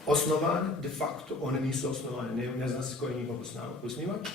osnovane, de facto, one nisu osnovane, ne zna se koji je njihov osnivač.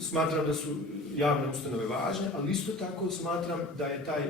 Smatram da su javne ustanove važne, ali isto tako smatram da je taj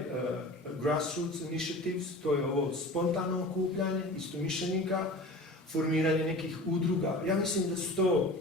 grassroots initiatives, to je ovo spontano okupljanje istomišljenika, formiranje nekih udruga. Ja mislim da su to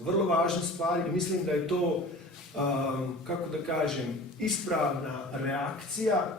vrlo važne stvari i mislim da je to, kako da kažem, ispravna reakcija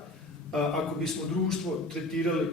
ako bismo društvo tretirali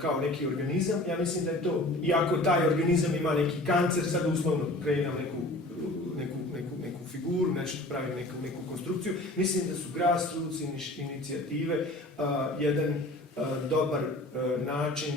kao neki organizam. Ja mislim da je to, iako taj organizam ima neki kancer, sad uslovno kreiram neku figuru, nešto pravi neku konstrukciju, mislim da su grassroots inicijative jedan dobar način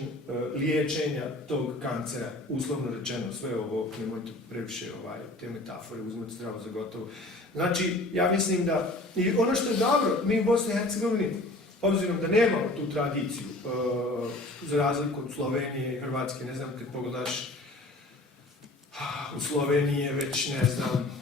liječenja tog kancera, uslovno rečeno, sve ovo, nemojte previše te metafore uzmeti zdravo za gotovo. Znači, ja mislim da, i ono što je dobro, mi u Bosni i Hercegovini, obzirom da nemamo tu tradiciju, za razliku od Slovenije i Hrvatske, ne znam, kad pogledaš, u Sloveniji je već, ne znam,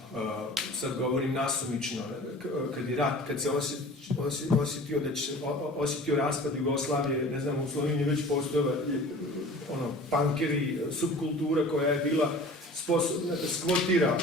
sad govorim nasumično, kad je rat, kad se osjetio da će se osjetio raspad Jugoslavije, ne znam, u Sloveniji već postojala punkeri, subkultura koja je bila sposobna da skvotira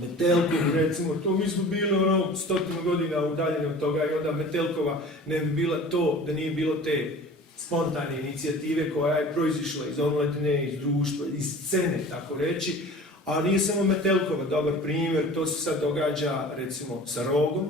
Metelkovu, recimo, to mi smo bili 100 godina udaljeni od toga i onda Metelkova ne bi bila to, da nije bilo te spontane inicijative koja je proizišla iz omladine, iz društva, iz scene, tako reći. A nije samo Metelkova dobar primjer, to se sad događa recimo sa Rogom.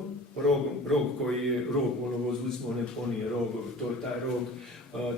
Rog koji je Rog, vozili smo one Rogove, to je taj Rog,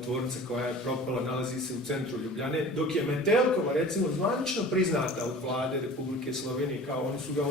tvornica koja je propala, nalazi se u centru Ljubljane, dok je Metelkova recimo zvanično priznata od vlade Republike Slovenije, kao oni su ga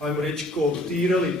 ajmo reći, kooptirali.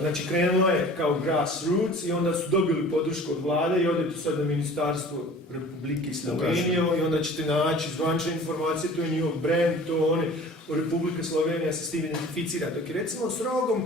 Znači, krenula je kao grassroots i onda su dobili podršku od vlade i odete sad na Ministarstvo Republike Slovenije i onda ćete naći zvanične informacije, to je njihov brand, to oni, Republika Slovenija se s tim identificira. Dok je recimo s Rogom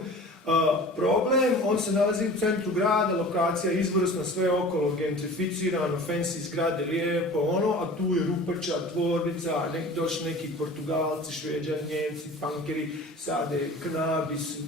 problem, on se nalazi u centru grada, lokacija izvrsna, sve okolo gentrificirano, fancy zgrade, lijepo, a tu je rupača, tvornica, došli neki Portugalci, Šveđani, Njemci, punkeri, sade knabis,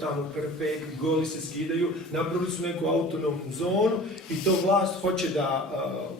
tamo karpek, goli se skidaju, napravili su neku autonomnu zonu i to vlast hoće da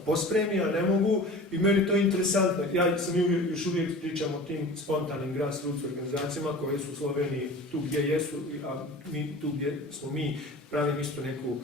pospremi, a ne mogu i meni to je interesantno. Ja sam još uvijek pričam o tim spontanim grassroots organizacijama koje su u Sloveniji tu gdje jesu, a mi tu gdje smo mi, pravim isto neku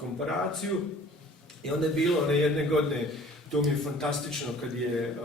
komparaciju. I onda je bilo jedne godine To mi je fantastično kad je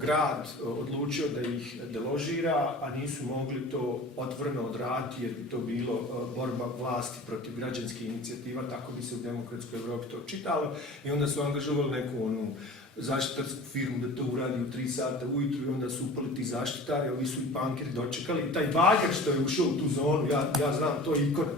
grad odlučio da ih deložira, a nisu mogli to otvoreno odraditi jer bi to bilo borba vlasti protiv građanskih inicijativa, tako bi se u demokratskoj Evropi to čitalo. I onda su angažovali neku onu zaštitarsku firmu da to uradi u 3 sata ujutru i onda su upali ti zaštitari, ovi su i bankeri dočekali. I taj bager što je ušao u tu zonu, ja znam,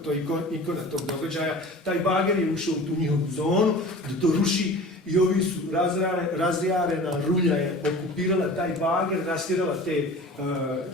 to je ikona tog događaja, taj bager je ušao u tu njihovu zonu da to ruši i ovi su razjarena rulja je okupirala taj bager, rastjerala te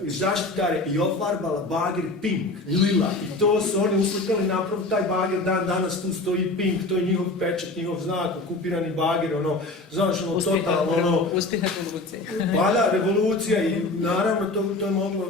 zaštitare i ofarbala bager pink, lila. I to su oni uslikali napravo taj bager, danas tu stoji pink, to je njihov pečat, njihov znak, okupirani bager, ono, znaš, ono, totalno, Uspjeh revolucije. Hvala, revolucija i naravno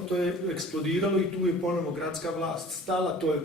to je eksplodiralo i tu je ponovo gradska vlast stala, to je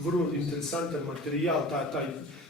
vrlo interesantan materijal, taj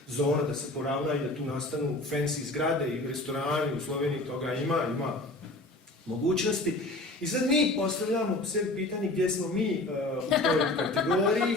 zona da se poravna i da tu nastanu fancy zgrade i restorani, u Sloveniji toga ima mogućnosti. I sad mi postavljamo sve pitanje gdje smo mi u toj kategoriji.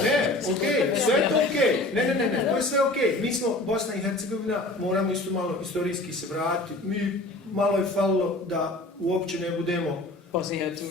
Sve je to okej. Ne, to je sve okej. Mi smo Bosna i Hercegovina, moramo isto malo historijski se vratiti. Mi malo je falilo da uopće ne budemo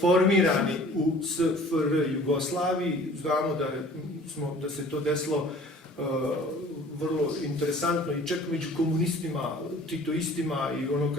formirani u SFRJ Jugoslaviji. Znamo da se to desilo vrlo interesantno i čak među komunistima, titoistima i ono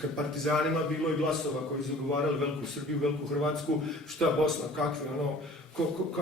kad partizanima bilo je glasova koji su zagovarali veliku Srbiju, veliku Hrvatsku, šta Bosna, kakve, ono,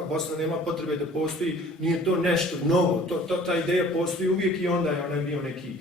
Bosna nema potrebe da postoji, nije to nešto novo, ta ideja postoji uvijek i onda je onaj bio neki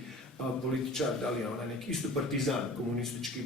političar, da li je onaj neki isto partizan komunistički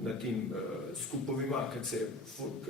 na tim skupovima, kad se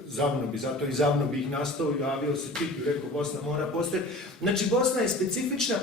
Zavno bi, zato i Zavno bi ih nastao, javio se Tito i rekao Bosna mora postojati. Znači Bosna je specifična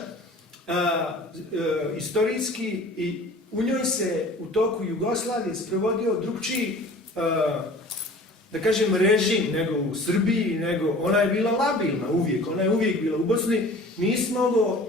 istorijski i u njoj se u toku Jugoslavije sprovodio drugčiji, da kažem, režim nego u Srbiji, ona je bila labilna uvijek, ona je uvijek bila u Bosni, nisi mogao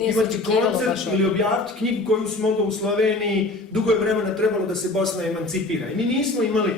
imati koncert ili objaviti knjigu koju si mogao u Sloveniji, dugo je vremena trebalo da se Bosna emancipira. I mi nismo imali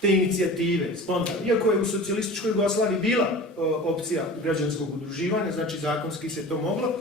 te inicijative, spontano. Iako je u socijalističkoj Jugoslaviji bila opcija građanskog udruživanja, znači zakonski se to moglo,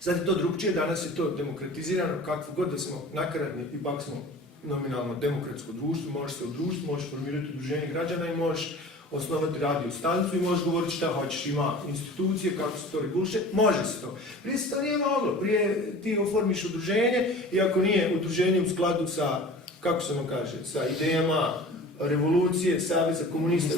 sad je to drugčije, danas je to demokratizirano, kakvo god da smo nakaradni, ipak smo nominalno demokratsko društvo, možeš se udružiti, možeš formirati udruženje građana i možeš osnovati radio stanicu i možeš govoriti šta hoćeš, ima institucije, kako se to reguliše, može se to. Prije se to nije moglo, prije ti oformiš udruženje i ako nije udruženje u skladu sa, kako se ono kaže, sa idejama revolucije, Saveza komunista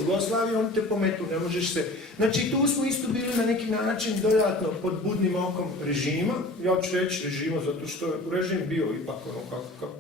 Jugoslavije, oni te pometu, ne možeš se... Znači, tu smo isto bili na neki način dodatno pod budnim okom režima. Ja ću reći režima, zato što je režim bio ipak ono, kako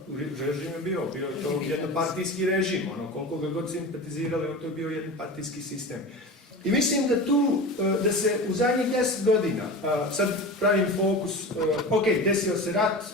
režim je bio je to jednopartijski režim, ono, koliko ga god simpatizirali, to je bio jednopartijski sistem. I mislim da tu, da se u zadnjih 10 godina, sad pravim fokus, desio se rat,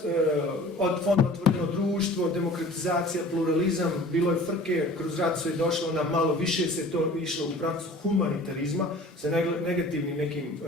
fond otvoreno društvo, demokratizacija, pluralizam, bilo je frke, kroz rat se je došlo na malo više, se to išlo u pravcu humanitarizma, sa negativnim nekim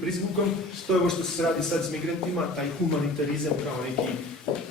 prizvukom, to je ovo što se radi sad s migrantima, taj humanitarizam kao neki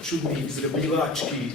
čudni, izrabljivački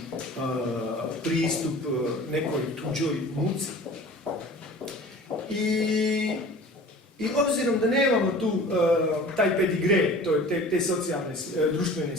pristup nekoj tuđoj muci. I obzirom da nemamo tu taj pedigre, te socijalne, društvene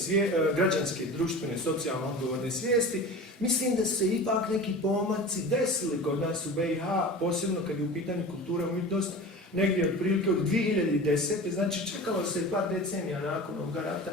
građanske, društvene, socijalno odgovorne svijesti, mislim da se ipak neki pomaci desili kod nas u BiH, posebno kad je u pitanju kultura i umjetnost, negdje otprilike od 2010. Znači čekalo se par decenija nakon ovoga rata,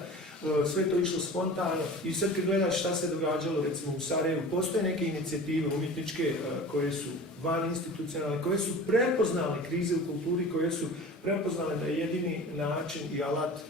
sve to išlo spontano i sad kad gledaš šta se događalo recimo u Sarajevu, postoje neke inicijative umjetničke koje su van institucionalne, koje su prepoznale krize u kulturi, koje su prepoznale da je jedini način i alat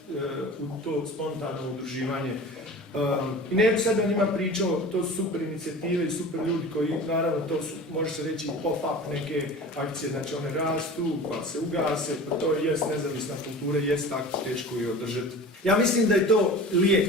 u to spontano udruživanje. I ne bih sad o njima pričao, to su super inicijative i super ljudi koji, naravno, to su, može se reći, pop-up neke akcije, znači one rastu, pa se ugase, pa to jest nezavisna kultura, jest tako teško je održati. Ja mislim da je to lijek,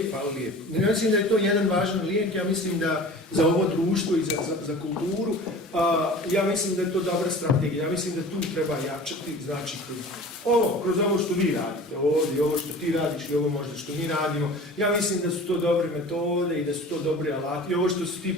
ja mislim da je to jedan važan lijek, ja mislim da za ovo društvo i za kulturu, ja mislim da je to dobra strategija, ja mislim da tu treba jačati, znači kroz ovo što vi radite ovdje, ovo što ti radiš i ovo možda što mi radimo, ja mislim da su to dobre metode i da su to dobre alati, i ovo što si ti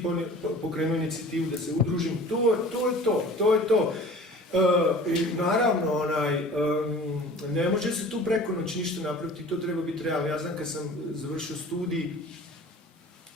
pokrenuo inicijativu da se udružim, to je to. I naravno, ne može se tu preko noći ništa napraviti, to treba biti realno. Ja znam kad sam završio studij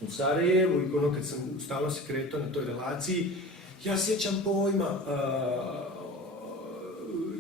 u Sarajevu i kad sam stalno se kretao na toj relaciji, ja sjećam pojma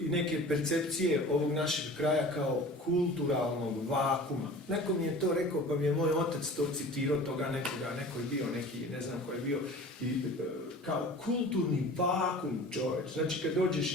i neke percepcije ovog našeg kraja kao kulturalnog vakuma. Neko mi je to rekao, pa mi je moj otac to citirao toga nekoga, neko je bio neki, ne znam ko je bio, i kao kulturni vakum, čovječ. Znači kad dođeš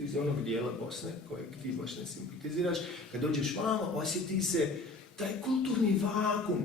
iz onog dijela Bosne, kojeg ti baš ne simpatiziraš, kad dođeš vamo, osjeti se taj kulturni vakum.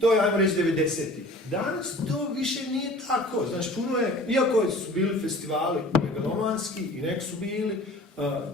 To je, ajmo reći, 90-ih. Danas to više nije tako. Znači, puno je, iako su bili festivali megalomanski i nek su bili,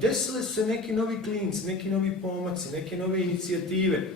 desile su se neki novi klinci, neki novi pomaci, neke nove inicijative.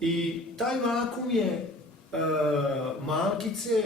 I taj vakum je malkice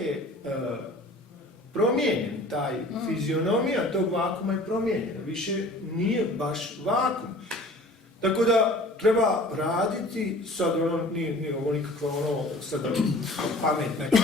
promijenjen. Taj fizionomija tog vakuma je promijenjena. Više nije baš vakum. Tako da treba raditi, sad nije ovo nikakva sada pamet neka,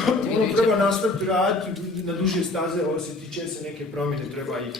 treba nastaviti raditi na duže staze, osjetit će se neke promjene, treba ih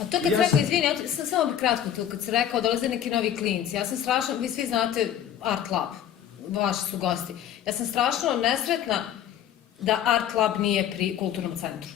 A to kad si rekao, izvini, samo bi kratko tu, kad si rekao dolaze neki novi klinci, ja sam strašno, vi svi znate Art Lab, vaši su gosti, ja sam strašno nesretna da Art Lab nije pri kulturnom centru.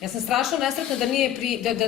Ja sam strašno nesretna da nije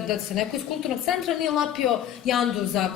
da se neko iz kulturnog centra nije lapio Jandu za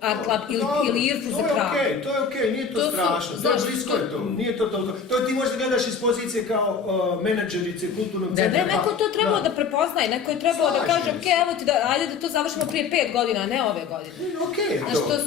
Art Lab ili Irfu za kraju. To je okej, nije to strašno, blisko je to, nije to toliko. To ti možda gledaš iz pozicije kao menadžerice kulturnog centra. Neko to trebao da prepoznaje, neko je trebao da kaže, evo ti, ajde da to završimo prije 5 godina, a ne ove godine. Okej je to,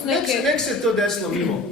nek se to desilo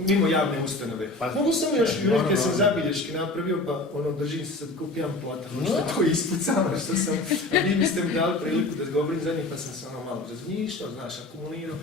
mimo javne ustanove. Mogu sam još neke sam zabilješke napravio, pa držim se sad kupijam plata, što to ispucam, što sam, vi biste mi dali priliku da govorim za njih, pa sam se malo razmišljao, znaš, akumulirao.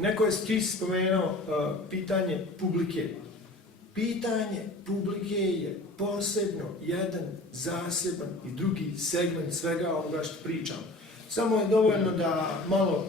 Neko je ti spomenuo pitanje publike. Pitanje publike je posebno jedan zaseban i drugi segment svega ovoga što pričam. Samo je dovoljno da malo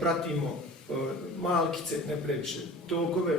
pratimo malkice, ne previše, tokove,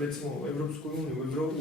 recimo u Evropskoj uniji,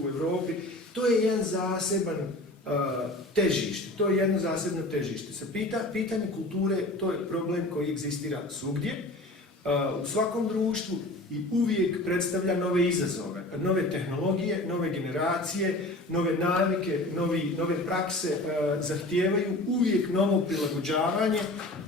u Evropi. To je jedan zaseban težište. To je jedno zasebno težište. Pitanje kulture, to je problem koji egzistira svugdje, u svakom društvu i uvijek predstavlja nove izazove, nove tehnologije, nove generacije, nove navike, nove prakse zahtijevaju uvijek novo prilagođavanje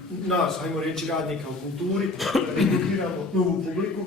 nas, ajmo reći, radnika u kulturi, da rekrutriramo novu publiku.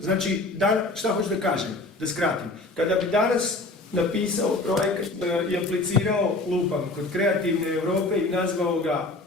Znači, šta hoću da kažem, da skratim, kada bi danas napisao projekat i aplicirao lupam kod Kreativne Europe i nazvao ga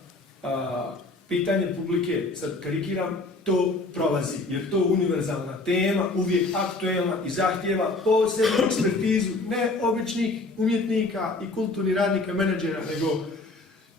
pitanje publike, sad karikiram, to prolazi, jer to je univerzalna tema, uvijek aktuelna i zahtjeva posebnu ekspertizu ne običnih umjetnika i kulturnih radnika, menadžera, nego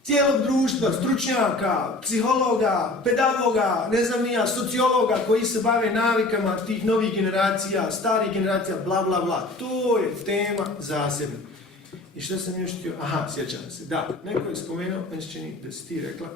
cijelog društva, stručnjaka, psihologa, pedagoga, ne znam nija, sociologa koji se bave navikama tih novih generacija, starih generacija, bla bla bla. To je tema zasebna. I što sam još htio? Aha, sjećam se. Da, neko je spomenuo, meni se čini da si ti rekla,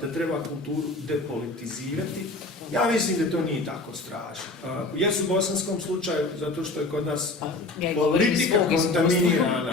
da treba kulturu depolitizirati. Ja mislim da to nije tako strašno. Jesu u bosanskom slučaju, zato što je kod nas politika kontaminirana.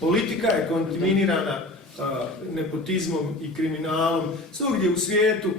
Politika je kontaminirana nepotizmom i kriminalom. Svugdje u svijetu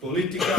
politika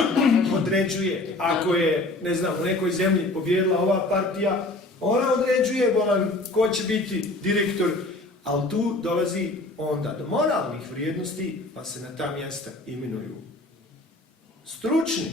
određuje. Ako je, ne znam, u nekoj zemlji pobjedila ova partija, ona određuje ko će biti direktor, ali tu dolazi onda do moralnih vrijednosti, pa se na ta mjesta imenuju stručni,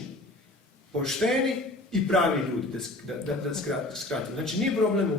pošteni i pravi ljudi, da skratim. Znači, nije problem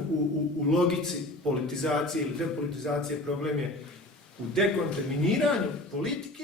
u logici politizacije ili depolitizacije, problem je u dekontaminiranju politike.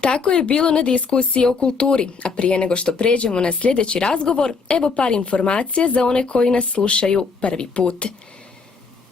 Tako je bilo na diskusiji o kulturi, a prije nego što pređemo na sljedeći razgovor, evo par informacija za one koji nas slušaju prvi put.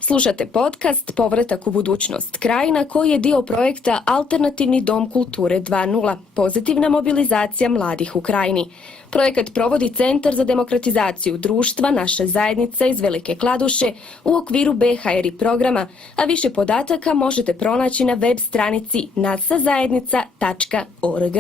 Slušate podcast Povratak u budućnost Krajina, koji je dio projekta Alternativni dom kulture 2.0, pozitivna mobilizacija mladih u Krajini. Projekat provodi Centar za demokratizaciju društva Naša zajednica iz Velike Kladuše u okviru BHRI programa, a više podataka možete pronaći na web stranici nasazajednica.org.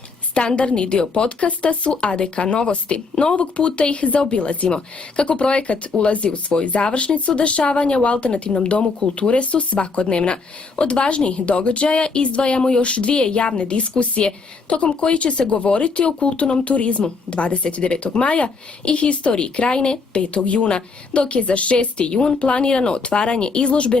Standardni dio podcasta su ADK novosti, no ovog puta ih zaobilazimo. Kako projekat ulazi u svoju završnicu, dešavanja u Alternativnom domu kulture su svakodnevna. Od važnijih događaja izdvajamo još 2 javne diskusije, tokom koji će se govoriti o kulturnom turizmu 29. maja i historiji Krajine 5. juna, dok je za 6. jun planirano otvaranje izložbe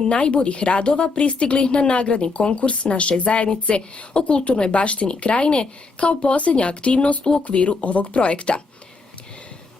najboljih radova pristiglih na nagradni konkurs naše zajednice o kulturnoj baštini Krajine kao posljednja aktivnost u okviru ovog projekta.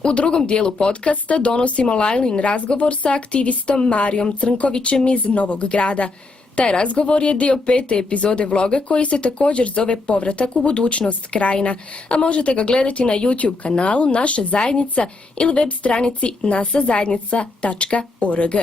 U drugom dijelu podcasta donosimo Lajlin razgovor sa aktivistom Marijom Crnkovićem iz Novog Grada. Taj razgovor je dio 5. epizode vloga koji se također zove Povratak u budućnost Krajina, a možete ga gledati na YouTube kanalu Naša zajednica ili web stranici nasazajednica.org.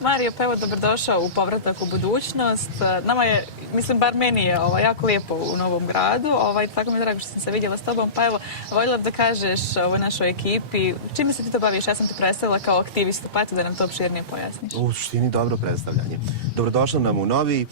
Mario, pa evo dobrodošao u Povratak u budućnost. Nama je, mislim, bar meni je jako lijepo u Novom Gradu. Tako mi je drago što sam se vidjela s tobom. Pa evo, voljela bi da kažeš ovoj našoj ekipi, čime se ti to baviš? Ja sam te predstavila kao aktivistu, pa eto da nam to opširnije pojasniš. U suštini dobro predstavljanje. Dobrodošla nam u Novi.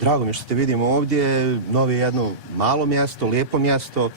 Drago mi je što te vidimo ovdje. Novi je jedno malo mjesto, lijepo mjesto,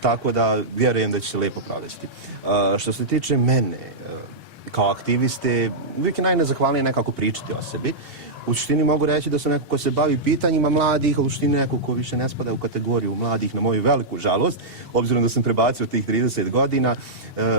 tako da vjerujem da će se lijepo provesti. Što se tiče mene, kao aktiviste, uvijek je najnezahvalnije nekako pričati o sebi. U suštini mogu reći da sam neko ko se bavi pitanjima mladih, ali u suštini neko ko više ne spada u kategoriju mladih na moju veliku žalost, obzirom da sam prebacio tih 30 godina,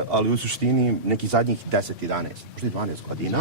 ali u suštini nekih zadnjih 10, 11, možda 12 godina.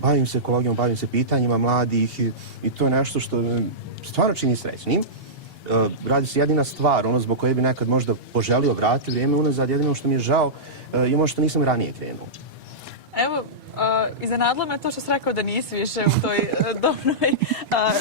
Bavim se ekologijom, bavim se pitanjima mladih i to je nešto što stvarno čini srećnim. Radi se jedina stvar, ono zbog koje bi nekad možda poželio vratiti vrijeme unazad, jedino što mi je žao je možda što nisam ranije krenuo. Evo, iznenadilo me to što si rekao da nisi više u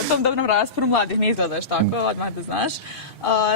tom dobrom rasporu mladih, ne izgledaš tako, odmah da znaš.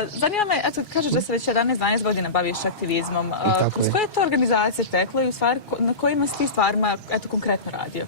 Zanima me, eto, kažeš da se već 11-12 godina baviš aktivizmom. Kroz koje je to organizacije teklo i u stvari na kojima si ti stvarima konkretno radio?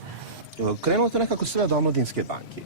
Krenulo to nekako sve od Omladinske banke.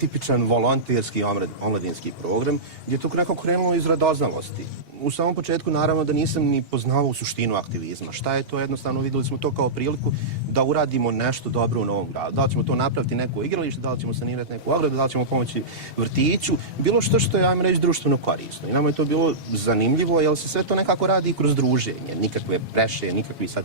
Tipičan volonterski omladinski program gdje je to nekako krenulo iz radoznalosti. U samom početku naravno da nisam ni poznavao suštinu aktivizma. Šta je to? Jednostavno vidjeli smo to kao priliku da uradimo nešto dobro u Novom Gradu. Da li ćemo to napraviti neko igralište, da li ćemo sanirati neku ogradu, da li ćemo pomoći vrtiću, bilo što je, ajmo reći, društveno korisno. I nama je to bilo zanimljivo jer se sve to nekako radi i kroz druženje. Nikakve preše, nikakvih sad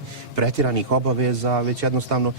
pretjeranih obaveza, već jednostavno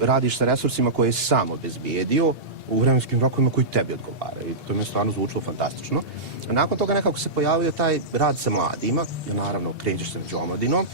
radiš sa resursima koje si sam obezbijedio u vremenskim rokovima koji tebi odgovaraju. To mi je stvarno zvučilo fantastično. Nakon toga nekako se pojavio taj rad sa mladima, jer naravno krećeš se među omladinom,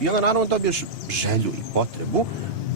i onda naravno dobiješ želju i potrebu,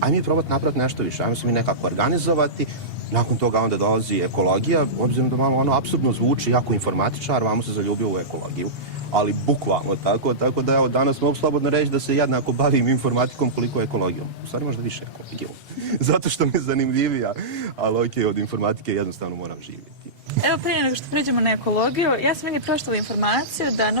ajme mi probati napraviti nešto više, ajme se mi nekako organizovati. Nakon toga onda dolazi ekologija, obzirom da malo ono apsurdno zvuči, jako informatičar, vamo se zaljubio u ekologiju, ali bukvalno tako da evo danas mogu slobodno reći da se jednako bavim informatikom koliko ekologijom. U stvari možda više ekologijom, zato što mi je zanimljivija, ali ok, od informatike jednostavno moram živjeti. Evo, prije nego što pređemo na ekologiju, ja sam meni pročitala informaciju da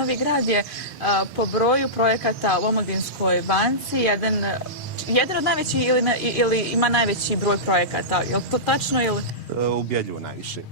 Novi Grad je po broju projekata u Omladinskoj banci jedan od najvećih ili ima najveći broj projekata. Je li to tačno ili? Ubjedljivo najviše.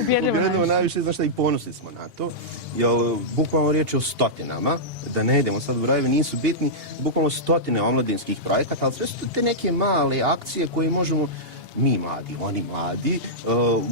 Ubjedljivo najviše, znaš šta, i ponosni smo na to. Jer bukvalno riječ je o stotinama, da ne idemo sad u brojevi, nisu bitni, bukvalno stotine omladinskih projekata, ali sve su te neke male akcije koje možemo mi mladi, oni mladi,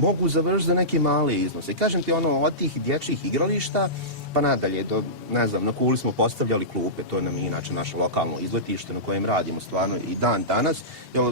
mogu završiti za neke male iznose. I kažem ti od tih dječjih igrališta, pa nadalje, to, ne znam, na Kuli smo postavljali klupe, to nam je inače naše lokalno izletište na kojem radimo stvarno i dan danas, jer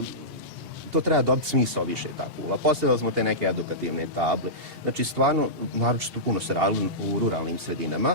to treba dobiti smisao više ta Kula. Postavljali smo te neke edukativne table. Znači, stvarno, naročito puno se radili u ruralnim sredinama,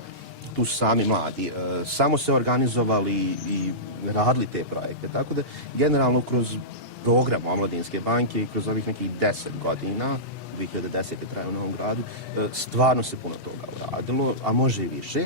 tu su sami mladi, samo se organizovali i radili te projekte, tako da generalno kroz program Omladinske banke i kroz ovih nekih 10 godina, 2010. traje u Novom Gradu, stvarno se puno toga uradilo, a može i više.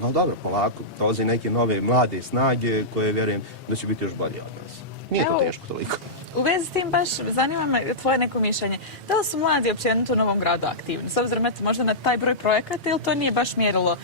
No dobro, polako, dolaze neke nove mlade snage koje vjerujem da će biti još bolje od nas. Nije to teško toliko. U vezi s tim baš zanima me tvoje neko mišljenje. Da li su mladi općenito u Novom Gradu aktivni? S obzirom možda na taj broj projekata ili to nije baš mjerilo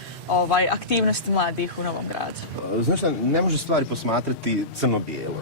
aktivnosti mladih u Novom Gradu? Znaš šta, ne može stvari posmatrati crno-bijelo.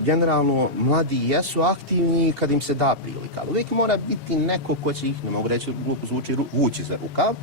Generalno, mladi jesu aktivni kad im se da prilika, ali uvijek mora biti neko ko će ih, ne mogu reći, glupo zvuči, vući za rukav,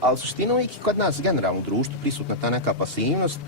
ali suština uvijek i kod nas generalno u društvu prisutna ta neka pasivnost,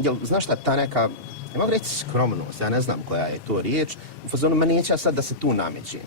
jer znaš šta, ta neka, ne mogu reći skromnost, ja ne znam koja je to riječ, u fazonu, ma neće ja sad da se tu namećem.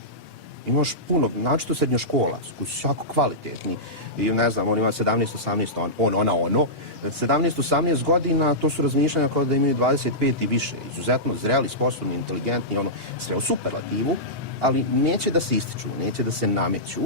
Imaš puno, naročito srednjoškolac, koji su jako kvalitetni. I ne znam, on ima 17-18, ono. 17-18 godina, to su razmišljanja kao da imaju 25 i više. Izuzetno zreli, sposobni, inteligentni, sve u superlativu, ali neće da se ističu, neće da se nameću.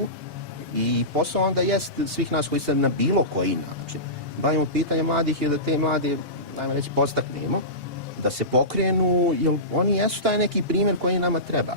I posao onda jest svih nas koji se na bilo koji način bavimo pitanja mladih i da te mlade, ajmo reći, podstaknemo, da se pokrenu, jer oni jesu taj neki primjer koji nama treba.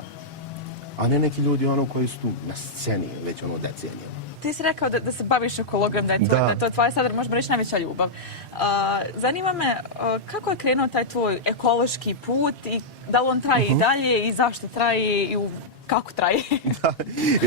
A ne neki ljudi koji su tu na sceni već decenijama. Ti si rekao da se baviš ekologijom, da je to tvoja sada, možemo reći, najveća ljubav. Zanima me kako je krenuo taj tvoj ekološki put i da li on traje i dalje i zašto traje i kako traje?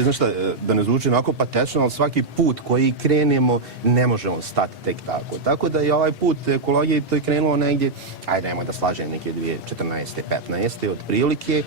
Znaš šta, da ne zvuči onako patetično, ali svaki put koji krenemo ne možemo stati tek tako. Tako da je ovaj put ekologije to je krenulo negdje, ajde nemoj da slažem, neke 2014. 15. otprilike,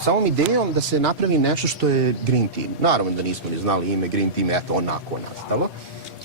samom idejom da se napravi nešto što je Green Team. Naravno da nismo ni znali ime Green Team, eto onako nastalo.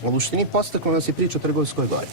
Ali u suštini podstaklo nas je priča o Trgovskoj gori.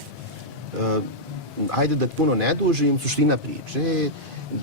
Ajde da puno ne dužim, suština priče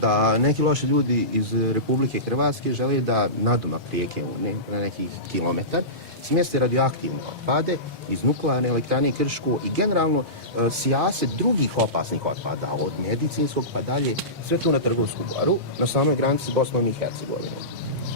da neki loši ljudi iz Republike Hrvatske žele da nadomak rijeke Une, na nekih kilometar, smjeste radioaktivne otpade iz nuklearne elektrane Krško i generalno sijaset drugih opasnih otpada, od medicinskog pa dalje, sve to na Trgovsku goru, na samoj granici s Bosnom i Hercegovinom.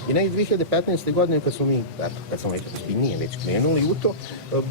I negdje 2015. godine, kad sam već ozbiljnije već krenuli u to,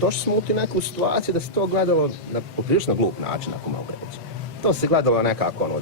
došli smo u tu neku situaciju da se to gledalo na poprilično glup način, ako mogu reći. To se gledalo nekako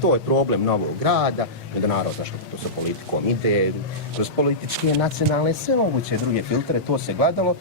to je problem Novog Grada, nego naravno, znaš kako to sa politikom ide, kroz političke, nacionalne, sve moguće druge filtre, to se gledalo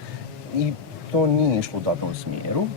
i to nije išlo u dobrom smjeru.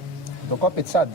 Dok opet sad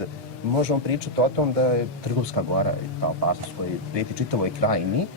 možemo pričati o tom da je Trgovska gora, ta opasnost koja prijeti čitavoj krajini,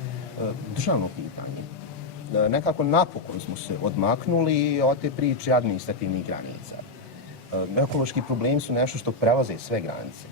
državno pitanje. Nekako napokon smo se odmaknuli od te priče administrativnih granica. Ekološki problemi su nešto što prelaze sve granice.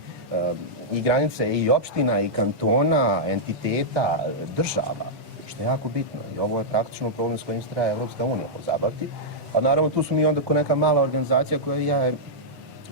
I granice i opština, i kantona, entiteta, država, što je jako bitno. I ovo je praktično problem s kojim se treba Evropska unija pozabaviti. A naravno tu smo mi onda ko neka mala organizacija koja je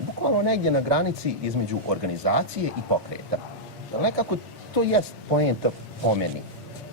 bukvalno negdje na granici između organizacije i pokreta. Nekako to jest poenta po meni.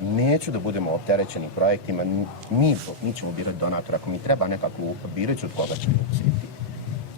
Neću da budemo opterećeni projektima, mi ćemo birati donatora ako mi treba nekakvu lupa, birat ću od koga ćemo uzeti.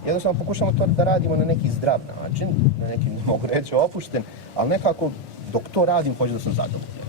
Jednostavno pokušamo to da radimo na neki zdrav način, na neki, ne mogu reći, opušten, ali nekako dok to radim, hoću da sam zadovoljan.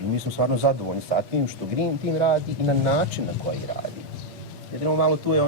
I mi smo stvarno zadovoljni sa tim što Green Team radi i na način na koji radi. Jedino malo tu je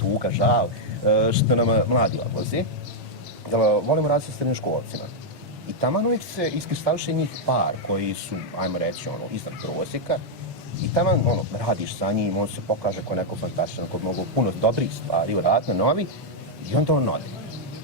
tuga, žal, što nam mladi odlaze. Volimo raditi sa srednjoškolcima. I taman uvijek se iskristališe njih par koji su, ajmo reći, iznad prosjeka. I taman, radiš sa njim, on se pokaže kao neko fantastično, kod mogu puno dobrih stvari uraditi na novi i onda on ode.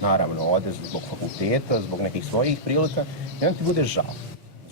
Naravno, ode zbog fakulteta, zbog nekih svojih prilika i onda ti bude žao.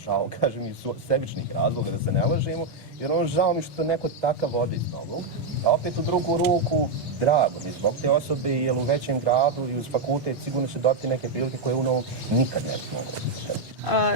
Žao, kažem, iz sebičnih razloga, da se ne lažemo, jer žao mi što neko takav ode iz novog. A opet u drugu ruku, drago mi zbog te osobe, jer u većem gradu i uz fakultet sigurno će dobiti neke prilike koje u novom nikad ne bi mogli.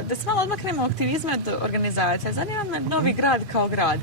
Da se malo odmaknemo aktivizma od organizacija, zanima me Novi Grad kao grad.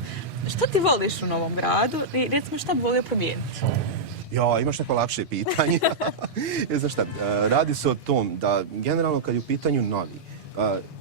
Što ti voliš u Novom Gradu i recimo šta bi volio promijeniti? Imaš neko lakše pitanje. Znaš šta, radi se o tom da generalno kad je u pitanju novi,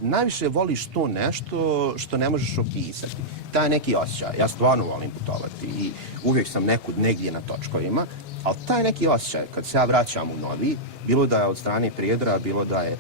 najviše voliš to nešto što ne možeš opisati. Taj neki osjećaj, ja stvarno volim putovati i uvijek sam nekud negdje na točkovima, ali taj neki osjećaj kad se ja vraćam u novi, bilo da je od strane Prijedora, bilo da je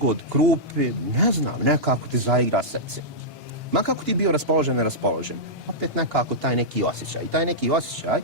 od Krupe, ne znam, nekako ti zaigra srce. Ma kako ti bio raspoložen, neraspoložen, opet nekako taj neki osjećaj. I taj neki osjećaj,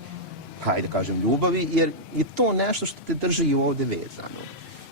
hajde kažem, ljubavi, jer je to nešto što te drži ovdje vezano.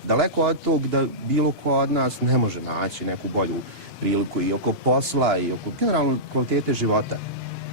Daleko od tog da bilo ko od nas ne može naći neku bolju priliku i oko posla i oko generalno kvalitete života.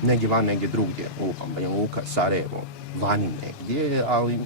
Negdje van, negdje drugdje, Banja Luka, Sarajevo, vani negdje, ali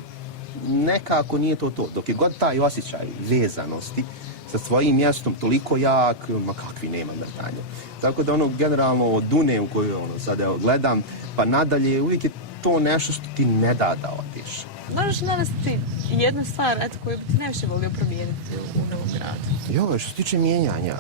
nekako nije to to. Dok je god taj osjećaj vezanosti sa svojim mjestom toliko jak, ma kakvi nema vrtanja. Tako da generalno od Dune u koju sad gledam, pa nadalje uvijek je to nešto što ti ne da odeš. Možeš navesti jednu stvar koju bi ti najviše volio promijeniti u Novom Gradu? Što se tiče mijenjanja,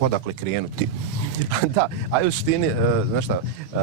odakle krenuti. Da, a u suštini, znaš šta,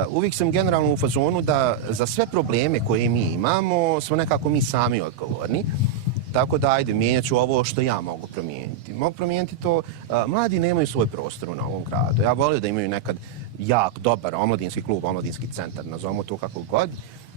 uvijek sam generalno u fazonu da za sve probleme koje mi imamo smo nekako mi sami odgovorni. Tako da, ajde, mijenjat ću ovo što ja mogu promijeniti. Mogu promijeniti to, mladi nemaju svoj prostor u Novom Gradu. Ja volio da imaju nekad jak, dobar omladinski klub, omladinski centar, nazovemo to kako god.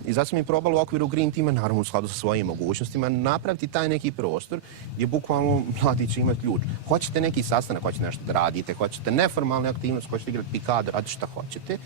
I zato smo i probali u okviru Green Teama, naravno u skladu sa svojim mogućnostima, napraviti taj neki prostor gdje bukvalno mladići imaju ključ. Hoćete neki sastanak, hoćete nešto da radite, hoćete neformalne aktivnosti, hoćete igrati pikad, radite šta hoćete,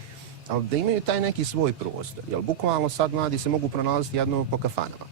ali da imaju taj neki svoj prostor. Jer bukvalno sad mladi se mogu pronalaziti jedno po kafanama.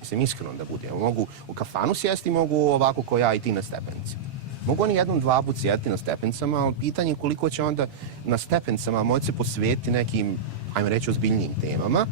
Mislim, iskreno da bude. Mogu u kafanu sjesti, mogu ovako ko ja i ti na stepenicama. Mogu oni jednom, dva put sjeti na stepenicama, ali pitanje je koliko će onda na stepenicama moći se posvetiti nekim, ajmo reći, ozbiljnijim temama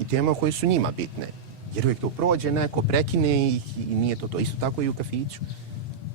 i temama koje su njima bitne. Jer uvijek to prođe, neko prekine ih i nije to. Isto tako i u kafiću.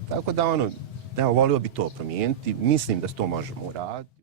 Tako da, evo, volio bi to promijeniti. Mislim da to možemo uraditi.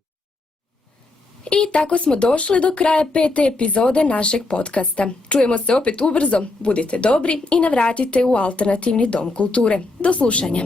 I tako smo došli do kraja 5. epizode našeg podcasta. Čujemo se opet ubrzo, budite dobri i navratite u Alternativni dom kulture. Do slušanja.